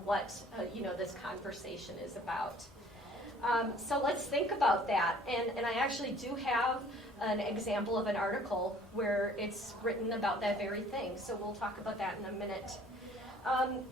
what this conversation is about. So let's think about that. And I actually do have an example of an article where it's written about that very thing. So we'll talk about that in a minute.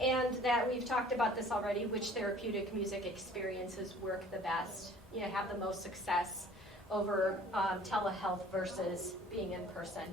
And that we've talked about this already, which therapeutic music experiences work the best, have the most success over telehealth versus being in person.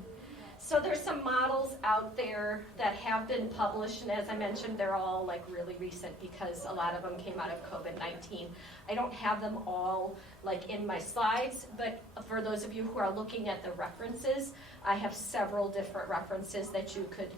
So there's some models out there that have been published, and as I mentioned, they're all like really recent because a lot of them came out of COVID-19. I don't have them all like in my slides, but for those of you who are looking at the references, I have several different references that you could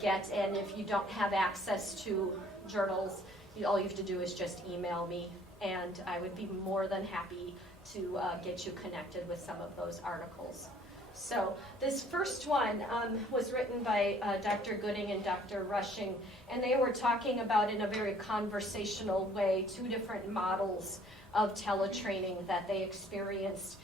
get, and if you don't have access to journals, all you have to do is just email me, and I would be more than happy to get you connected with some of those articles. So this first one was written by Dr. Gooding and Dr. Rushing, and they were talking about, in a very conversational way, two different models of teletraining that they experienced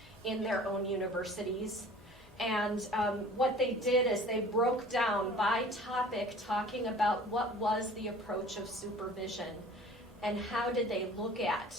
in their own universities. And what they did is they broke down by topic, talking about what was the approach of supervision and how did they look at,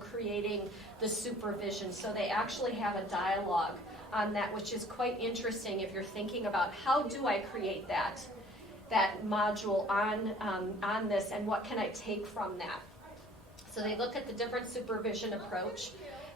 creating the supervision. So they actually have a dialogue on that, which is quite interesting if you're thinking about how do I create that module on this, and what can I take from that. So they look at the different supervision approach.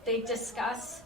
They discuss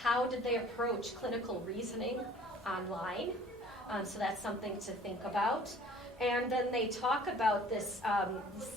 how did they approach clinical reasoning online. So that's something to think about. And then they talk about this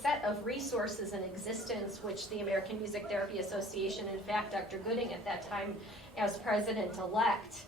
set of resources in existence, which the American Music Therapy Association, in fact, Dr. Gooding at that time as president-elect,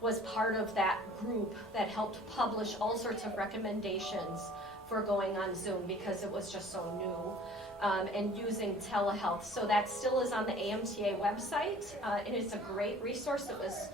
was part of that group that helped publish all sorts of recommendations for going on Zoom because it was just so new, and using telehealth. So that still is on the AMTA website, and it's a great resource. It was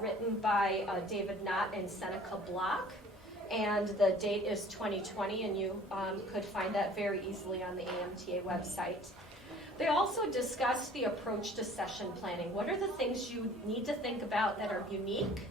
written by David Knott and Seneca Block. And the date is 2020, and you could find that very easily on the AMTA website. They also discuss the approach to session planning. What are the things you need to think about that are unique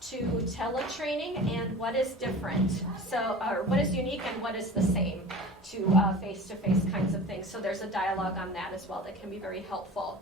to teletraining, and what is different? Or what is unique and what is the same to face-to-face kinds of things. So there's a dialogue on that as well that can be very helpful.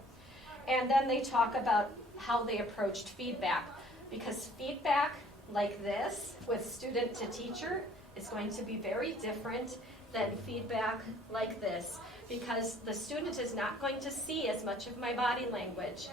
And then they talk about how they approached feedback, because feedback like this with student to teacher is going to be very different than feedback like this, because the student is not going to see as much of my body language.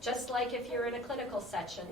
Just like if you're in a clinical session,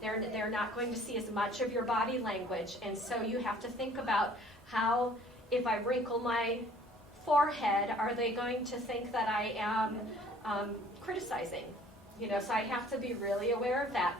They're not going to see as much of your body language, and so you have to think about how, if I wrinkle my forehead, are they going to think that I am criticizing? You know, so I have to be really aware of that.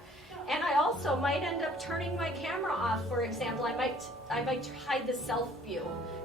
And I also might end up turning my camera off, for example. I might hide the self view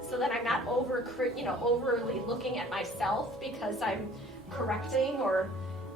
so that I'm not overly looking at myself because I'm correcting or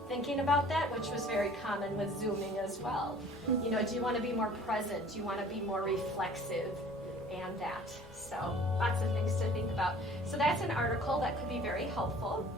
thinking about that, which was very common with Zooming as well. You know, do you want to be more present? Do you want to be more reflexive? And that. So lots of things to think about. So that's an article that could be very helpful.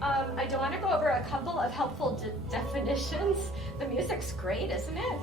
I do want to go over a couple of helpful definitions. The music's great, isn't it?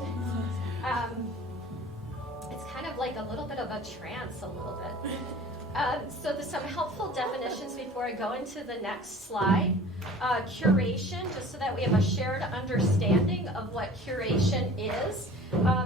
It's kind of like a little bit of a trance, a little bit. So there's some helpful definitions before I go into the next slide. Curation, just so that we have a shared understanding of what curation is.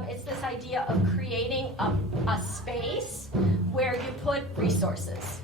It's this idea of creating a space where you put resources.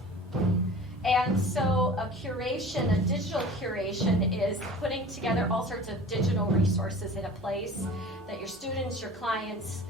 And so a digital curation is putting together all sorts of digital resources in a place that your students, your clients,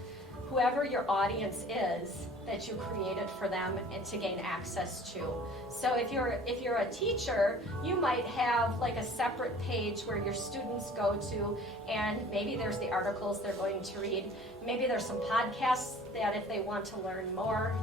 whoever your audience is, that you created for them and to gain access to. So if you're a teacher, you might have like a separate page where your students go to, and maybe there's the articles they're going to read. Maybe there's some podcasts that if they want to learn more,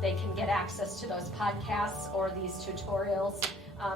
they can get access to those podcasts or these tutorials.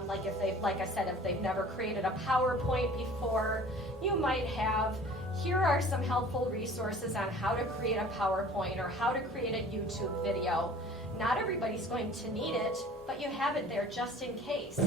Like I said, if they've never created a PowerPoint before, you might have, here are some helpful resources on how to create a PowerPoint or how to create a YouTube video. Not everybody's going to need it, but you have it there just in case.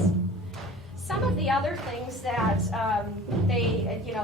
Some of the other things that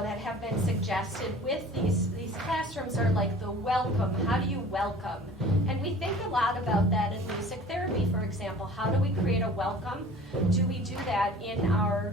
that have been suggested with these classrooms are like the welcome. How do you welcome? And we think a lot about that in music therapy, for example. How do we create a welcome? Do we do that in our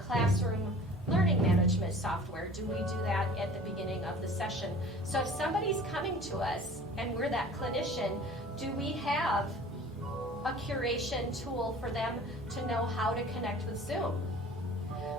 classroom learning management software? Do we do that at the beginning of the session? So if somebody's coming to us and we're that clinician, do we have a curation tool for them to know how to connect with Zoom?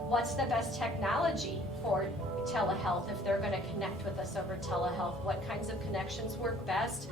What's the best technology for telehealth if they're going to connect with us over telehealth? What kinds of connections work best?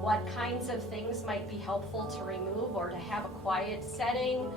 What kinds of things might be helpful to remove or to have a quiet setting?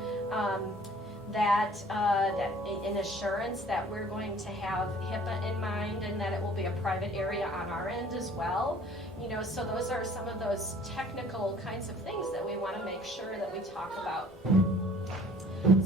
That an assurance that we're going to have HIPAA in mind and that it will be a private area on our end as well. You know, so those are some of those technical kinds of things that we want to make sure that we talk about.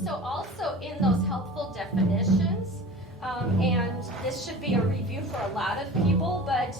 So also in those helpful definitions, and this should be a review for a lot of people, but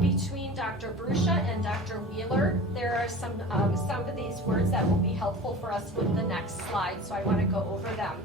between Dr. Bruscia and Dr. Wheeler, there are some of these words that will be helpful for us with the next slide, so I want to go over them.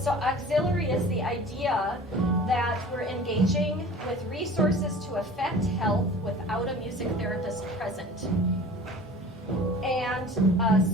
So auxiliary is the idea that we're engaging with resources to affect health without a music therapist present. And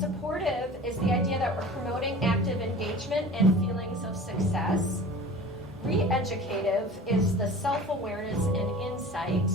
supportive is the idea that we're promoting active engagement and feelings of success. Re-educative is the self-awareness and insight.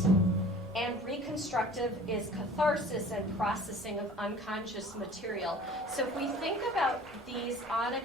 And reconstructive is catharsis and processing of unconscious material. So if we think about these on a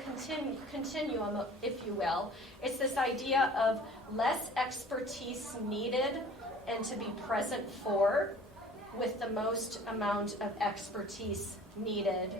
continuum, if you will, it's this idea of less expertise needed and to be present for, with the most amount of expertise needed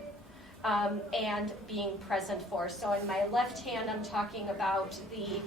and being present for. So in my left hand, I'm talking about the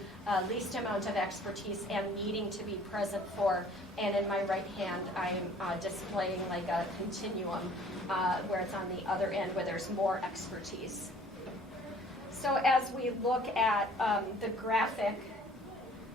least amount of expertise and needing to be present for. And in my right hand, I'm displaying like a continuum where it's on the other end where there's more expertise. So as we look at the graphic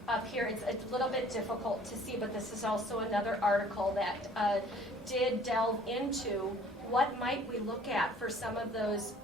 up here, it's a little bit difficult to see, but this is also another article that did delve into what might we look at for some of those.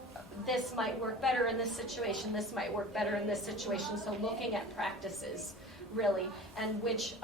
This might work better in this situation, this might work better in this situation. So looking at practices, really, and which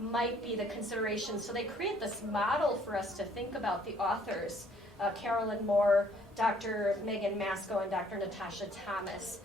might be the consideration. So they create this model for us to think about. The authors, Carolyn Moore, Dr. Megan Masco, and Dr. Natasha Thomas.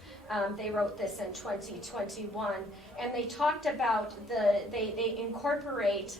They wrote this in 2021, and they talked about they incorporate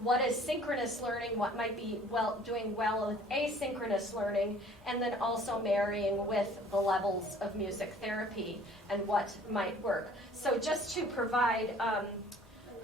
what is synchronous learning, what might be doing well with asynchronous learning, and then also marrying with the levels of music therapy and what might work. So just to provide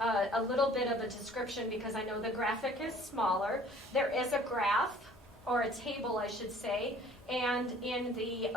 a little bit of a description because I know the graphic is smaller. There is a graph, or a table I should say, and in the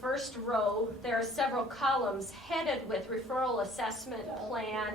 first row there are several columns headed with referral, assessment, plan,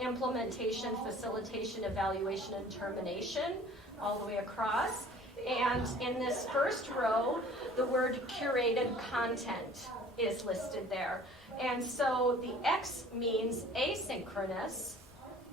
implementation, facilitation, evaluation, and termination all the way across. And in this first row, the word curated content is listed there. And so the X means asynchronous,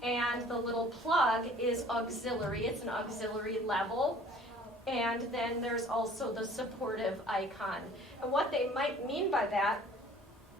and the little plug is auxiliary. It's an auxiliary level. And then there's also the supportive icon. And what they might mean by that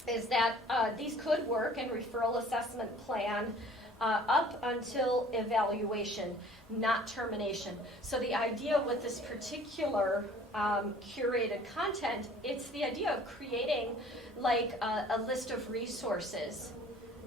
is that these could work in referral, assessment, plan, up until evaluation, not termination. So the idea with this particular curated content, it's the idea of creating like a list of resources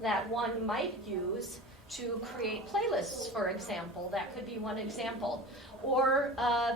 that one might use to create playlists, for example. That could be one example. Or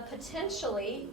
potentially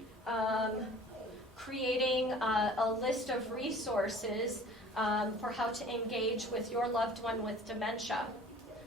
creating a list of resources for how to engage with your loved one with dementia.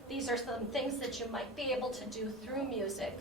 These are some things that you might be able to do through music.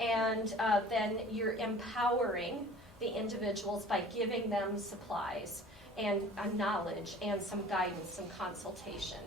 And then you're empowering the individuals by giving them supplies and knowledge and some guidance, some consultation.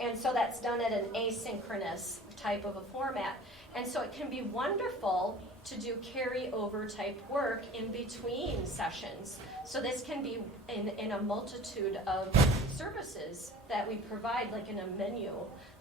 And so that's done at an asynchronous type of a format. And so it can be wonderful to do carryover type work in between sessions. So this can be in a multitude of services that we provide, like in a menu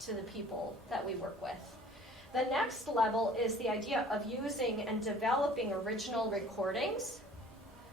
to the people that we work with. The next level is the idea of using and developing original recordings.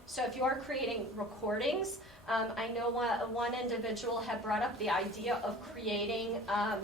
So if you are creating recordings, I know one individual had brought up the idea of creating a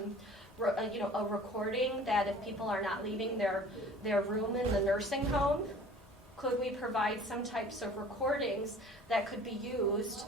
recording that if people are not leaving their room in the nursing home, could we provide some types of recordings that could be used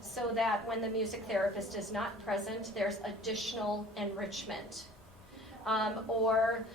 so that when the music therapist is not present, there's additional enrichment. Or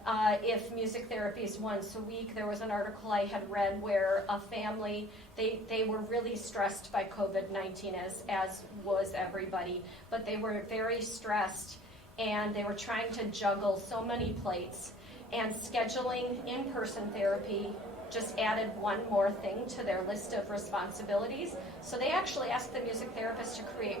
if music therapy is once a week, there was an article I had read where a family, they were really stressed by COVID-19, as was everybody, but they were very stressed and they were trying to juggle so many plates, and scheduling in-person therapy just added one more thing to their list of responsibilities. So they actually asked the music therapist to create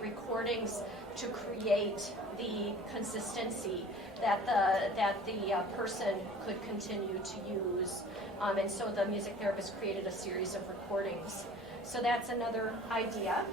recordings to create the consistency that the person could continue to use. And so the music therapist created a series of recordings. So that's another idea.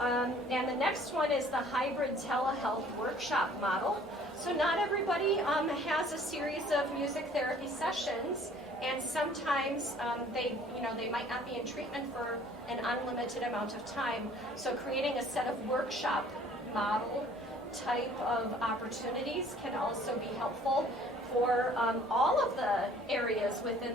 And the next one is the hybrid telehealth workshop model. So not everybody has a series of music therapy sessions, and sometimes they might not be in treatment for an unlimited amount of time. So creating a set of workshop model type of opportunities can also be helpful for all of the areas within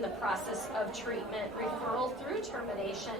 the process of treatment, referral through termination.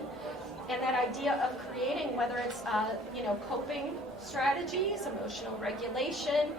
And that idea of creating, whether it's coping strategies, emotional regulation,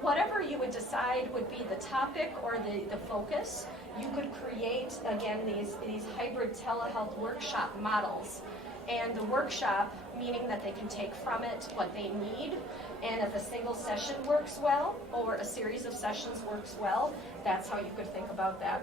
whatever you would decide would be the topic or the focus, you could create, again, these hybrid telehealth workshop models. And the workshop, meaning that they can take from it what they need, and if a single session works well, or a series of sessions works well, that's how you could think about that.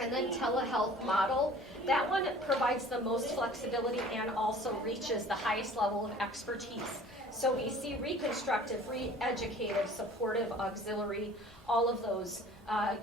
And then telehealth model, that one provides the most flexibility and also reaches the highest level of expertise. So we see reconstructive, re-educative, supportive, auxiliary, all of those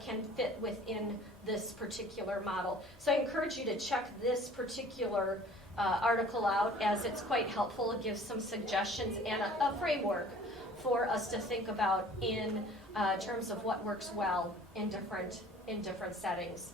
can fit within this particular model. So I encourage you to check this particular article out, as it's quite helpful. It gives some suggestions and a framework for us to think about in terms of what works well in different settings.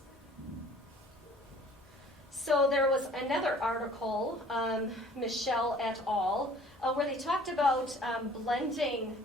So there was another article, Michelle et al., where they talked about blending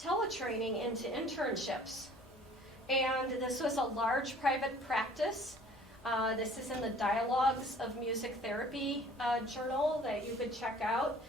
teletraining into internships. And this was a large private practice. This is in the Dialogues of Music Therapy journal that you could check out,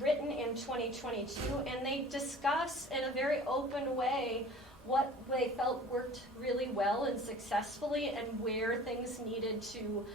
written in 2022. And they discuss in a very open way what they felt worked really well and successfully, and where things needed to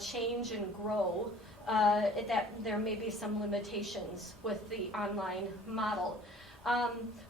change and grow, that there may be some limitations with the online model.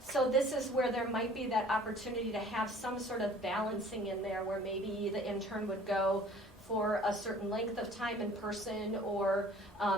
So this is where there might be that opportunity to have some sort of balancing in there where maybe the intern would go for a certain length of time in person or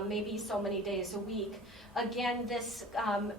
maybe so many days a week. Again, this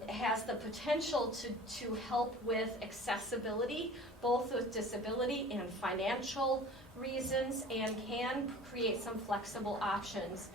has the potential to help with accessibility, both with disability and financial reasons, and can create some flexible options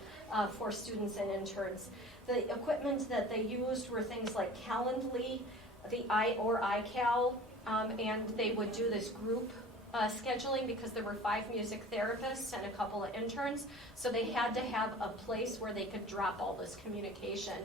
for students and interns. The equipment that they used were things like Calendly, the iCal, and they would do this group scheduling because there were 5 music therapists and a couple of interns, so they had to have a place where they could drop all this communication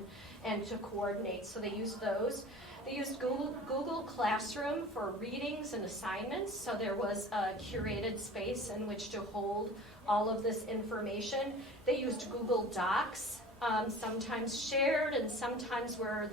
and to coordinate, so they used those. They used Google Classroom for readings and assignments, so there was a curated space in which to hold all of this information. They used Google Docs, sometimes shared and sometimes where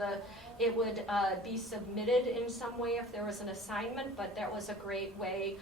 it would be submitted in some way if there was an assignment, but that was a great way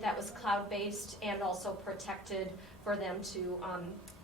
that was cloud-based and also protected for them to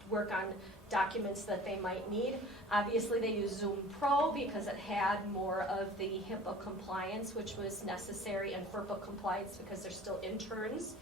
work on documents that they might need. Obviously they used Zoom Pro because it had more of the HIPAA compliance, which was necessary, and FERPA compliance because they're still interns.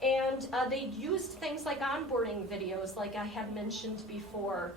And they used things like onboarding videos, like I had mentioned before.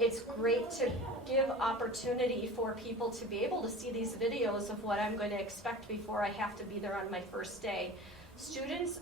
It's great to give opportunity for people to be able to see these videos of what I'm going to expect before I have to be there on my first day. Students,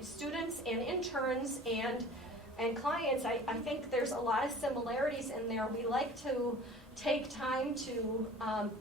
students and interns and clients, I think there's a lot of similarities in there. We like to take time to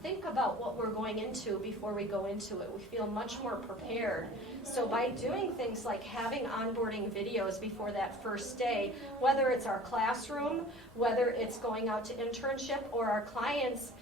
think about what we're going into before we go into it. We feel much more prepared. So by doing things like having onboarding videos before that first day, whether it's our classroom, whether it's going out to internship or our clients,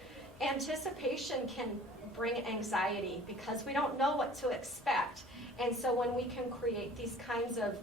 anticipation can bring anxiety because we don't know what to expect. And so when we can create these kinds of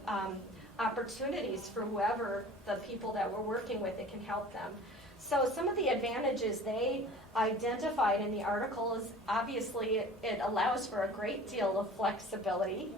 opportunities for whoever the people that we're working with, it can help them. So some of the advantages they identified in the article is obviously it allows for a great deal of flexibility.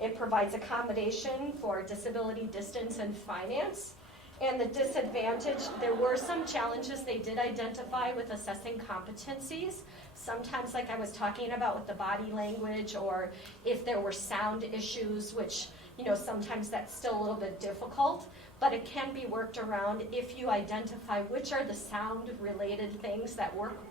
It provides accommodation for disability, distance, and finance. And the disadvantage, there were some challenges they did identify with assessing competencies. Sometimes, like I was talking about with the body language, or if there were sound issues, which, you know, sometimes that's still a little bit difficult, but it can be worked around if you identify which are the sound-related things that work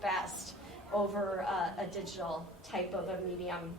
best over a digital type of a medium.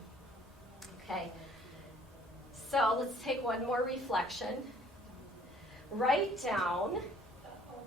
Okay, so let's take one more reflection. Write down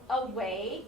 a way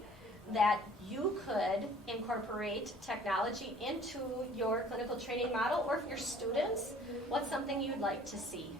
that you could incorporate technology into your clinical training model, or for your students, what's something you'd like to see?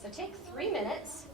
So take 3 minutes.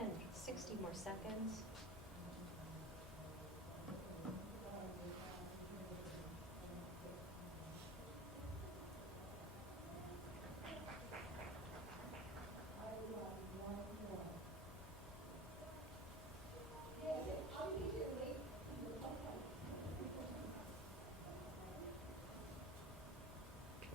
And 60 more seconds.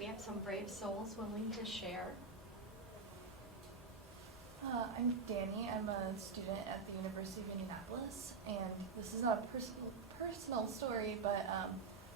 we have some brave souls willing to share. I'm Danny. I'm a student at the University of Indianapolis, and this is not a personal story, but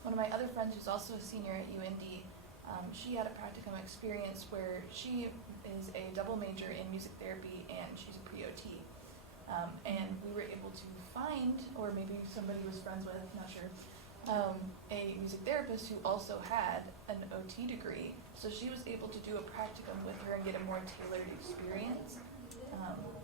one of my other friends who's also a senior at UND, she had a practicum experience where she is a double major in music therapy and she's a pre-OT. And we were able to find, or maybe somebody was friends with, not sure, a music therapist who also had an OT degree. So she was able to do a practicum with her and get a more tailored experience.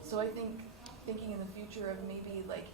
So I think thinking in the future of maybe like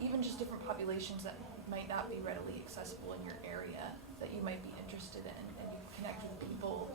even just different populations that might not be readily accessible in your area that you might be interested in, and you connect with people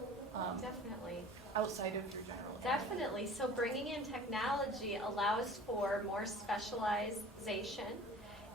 Definitely. outside of your general area. Definitely. So bringing in technology allows for more specialization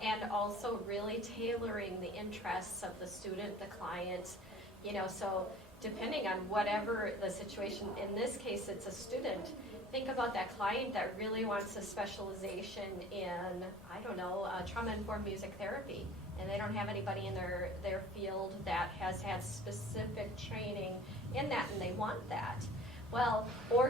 and also really tailoring the interests of the student, the client, you know, so depending on whatever the situation, in this case it's a student, think about that client that really wants a specialization in, I don't know, trauma-informed music therapy, and they don't have anybody in their field that has had specific training in that, and they want that. Well, or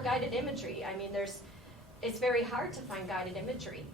guided imagery. I mean, it's very hard to find guided imagery.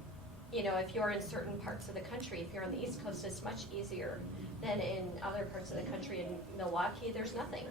You know, if you're in certain parts of the country, if you're on the East Coast, it's much easier than in other parts of the country. In Milwaukee, there's nothing.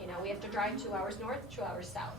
You know, we have to drive 2 hours north, 2 hours south.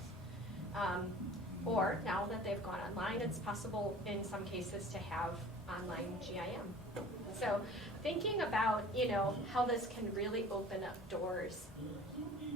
Or now that they've gone online, it's possible in some cases to have online GIM. So thinking about, you know, how this can really open up doors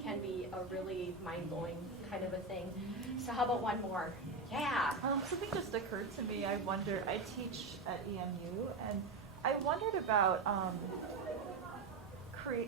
can be a really mind-blowing kind of a thing. So how about one more? Yeah. Something just occurred to me. I teach at EMU, and I wondered about do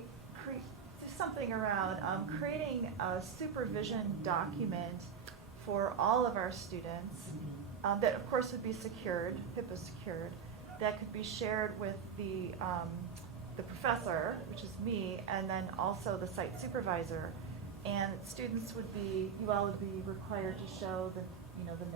something around creating a supervision document for all of our students that, of course, would be secured, HIPAA secured, that could be shared with the professor, which is me, and then also the site supervisor. And students you all would be required to show the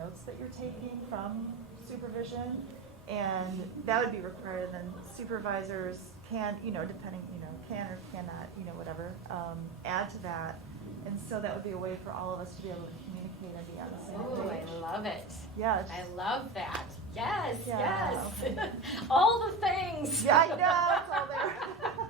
notes that you're taking from supervision, and that would be required. And then supervisors can, depending, can or cannot, whatever, add to that. And so that would be a way for all of us to be able to communicate and be on the same Oh, page. I love it. Yeah. I love that. Yes, Yeah, yes. okay. All the things. Yeah, I know, it's all there.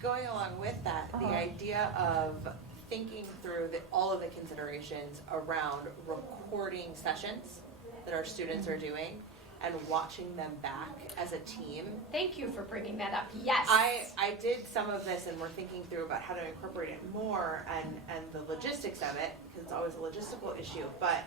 Going along with that, the Uh-huh. idea of thinking through all of the considerations around recording sessions that our students are doing and watching them back as a team. Thank you for bringing that up. Yes. I did some of this, and we're thinking through about how to incorporate it more and the logistics of it, because it's always a logistical issue. But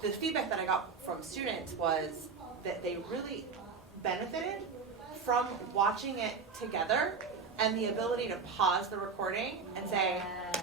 the feedback that I got from students was that they really benefited from watching it together and the ability to pause the recording and say, Yes.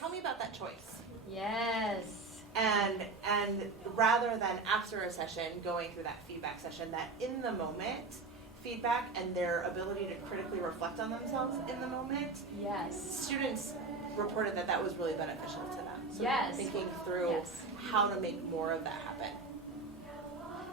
tell me about that choice. Yes. And rather than after a session going through that feedback session, that in the moment feedback and their ability to critically reflect on themselves in the moment, Yes. students reported that was really beneficial to them. So Yes. thinking through Yes. how to make more of that happen.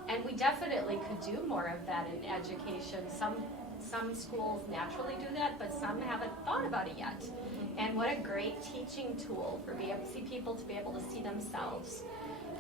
And we definitely could do more of that in education. Some schools naturally do that, but some haven't thought about it yet. And what a great teaching tool for people to be able to see themselves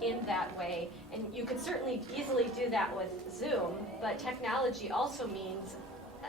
in that way. And you could certainly easily do that with Zoom, but technology also means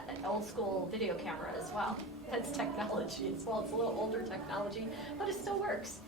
an old school video camera as well. That's technology. It's a little older technology, but it still works.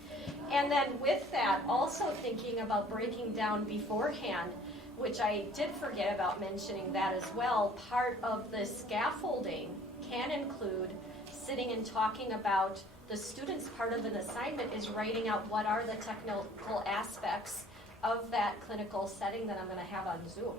And then with that, also thinking about breaking down beforehand, which I did forget about mentioning that as well. Part of the scaffolding can include sitting and talking about the student's part of an assignment is writing out what are the technical aspects of that clinical setting that I'm going to have on Zoom.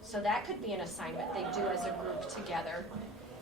So that could be an assignment they do as a group together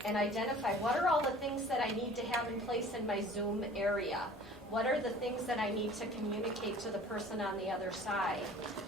and identify what are all the things that I need to have in place in my Zoom area. What are the things that I need to communicate to the person on the other side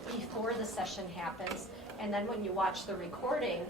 before the session happens? And then when you watch the recording,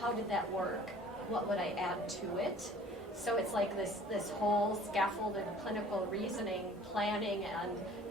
how did that work? What would I add to it? So it's like this whole scaffolded clinical reasoning, planning, and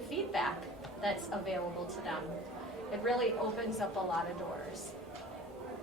feedback that's available to them. It really opens up a lot of doors.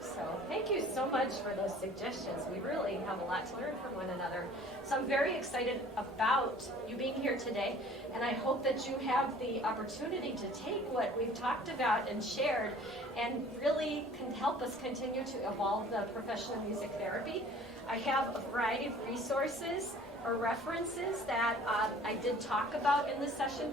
So thank you so much for those suggestions. We really have a lot to learn from one another. So I'm very excited about you being here today, and I hope that you have the opportunity to take what we've talked about and shared and really can help us continue to evolve the profession of music therapy. I have a variety of resources or references that I did talk about in the session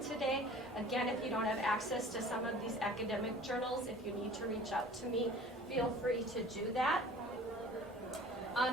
today. Again, if you don't have access to some of these academic journals, if you need to reach out to me, feel free to do that.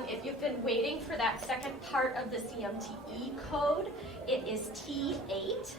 If you've been waiting for that second part of the CMTE code, it is T8,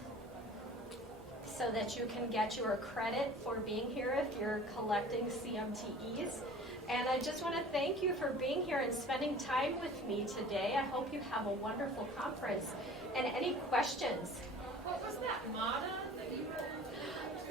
so that you can get your credit for being here if you're collecting CMTEs. And I just want to thank you for being here and spending time with me today. I hope you have a wonderful conference. And any questions? What was that motto that you were?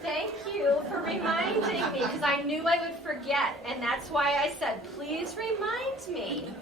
Thank you for reminding me, because I knew I would forget, and that's why I said, please remind me.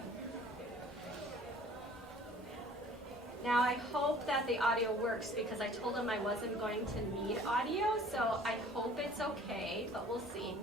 Now I hope that the audio works, because I told him I wasn't going to need audio, so I hope it's okay, but we'll see.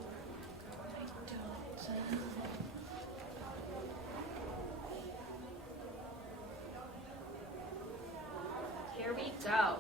Here we go.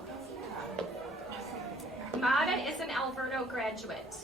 Mada is an Alverno graduate,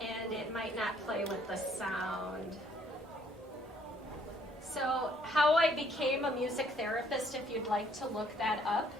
and it might not play with the sound. So, how I became a music therapist, if you'd like to look that up,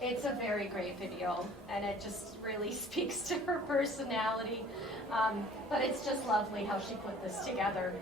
it's a very great video, and it just really speaks to her personality. But it's just lovely how she put this together.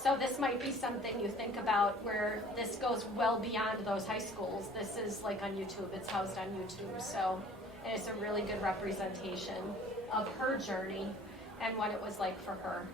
So this might be something you think about where this goes well beyond those high schools. This is like on YouTube, it's housed on YouTube. So it's a really good representation of her journey and what it was like for her.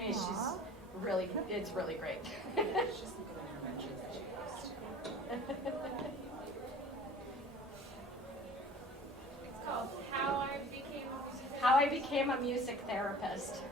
And she's really, it's really great. It's just the good interventions that she used. It's called How I Became a Music Therapist. How I Became a Music Therapist.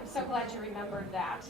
I'm so glad you remembered that.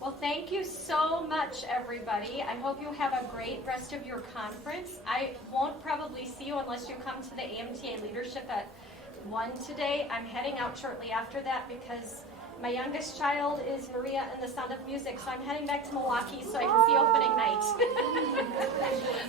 Well, thank you so much, everybody. I hope you have a great rest of your conference. I won't probably see you unless you come to the AMTA leadership at 1 today. I'm heading out shortly after that because my youngest child is Maria in The Sound of Music, so I'm heading back to Milwaukee so I can see opening night.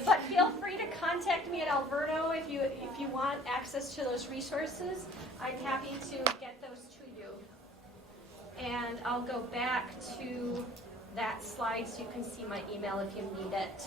But feel free to contact me at Alverno if you want access to those resources. I'm happy to get those to you. And I'll go back to that slide so you can see my email if you need it.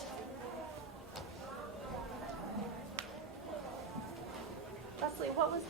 Leslie, what was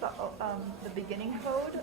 the beginning code?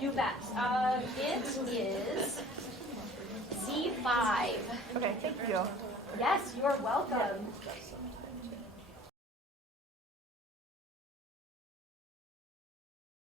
You bet. It is Z5. Okay, thank you. Yes, you're welcome.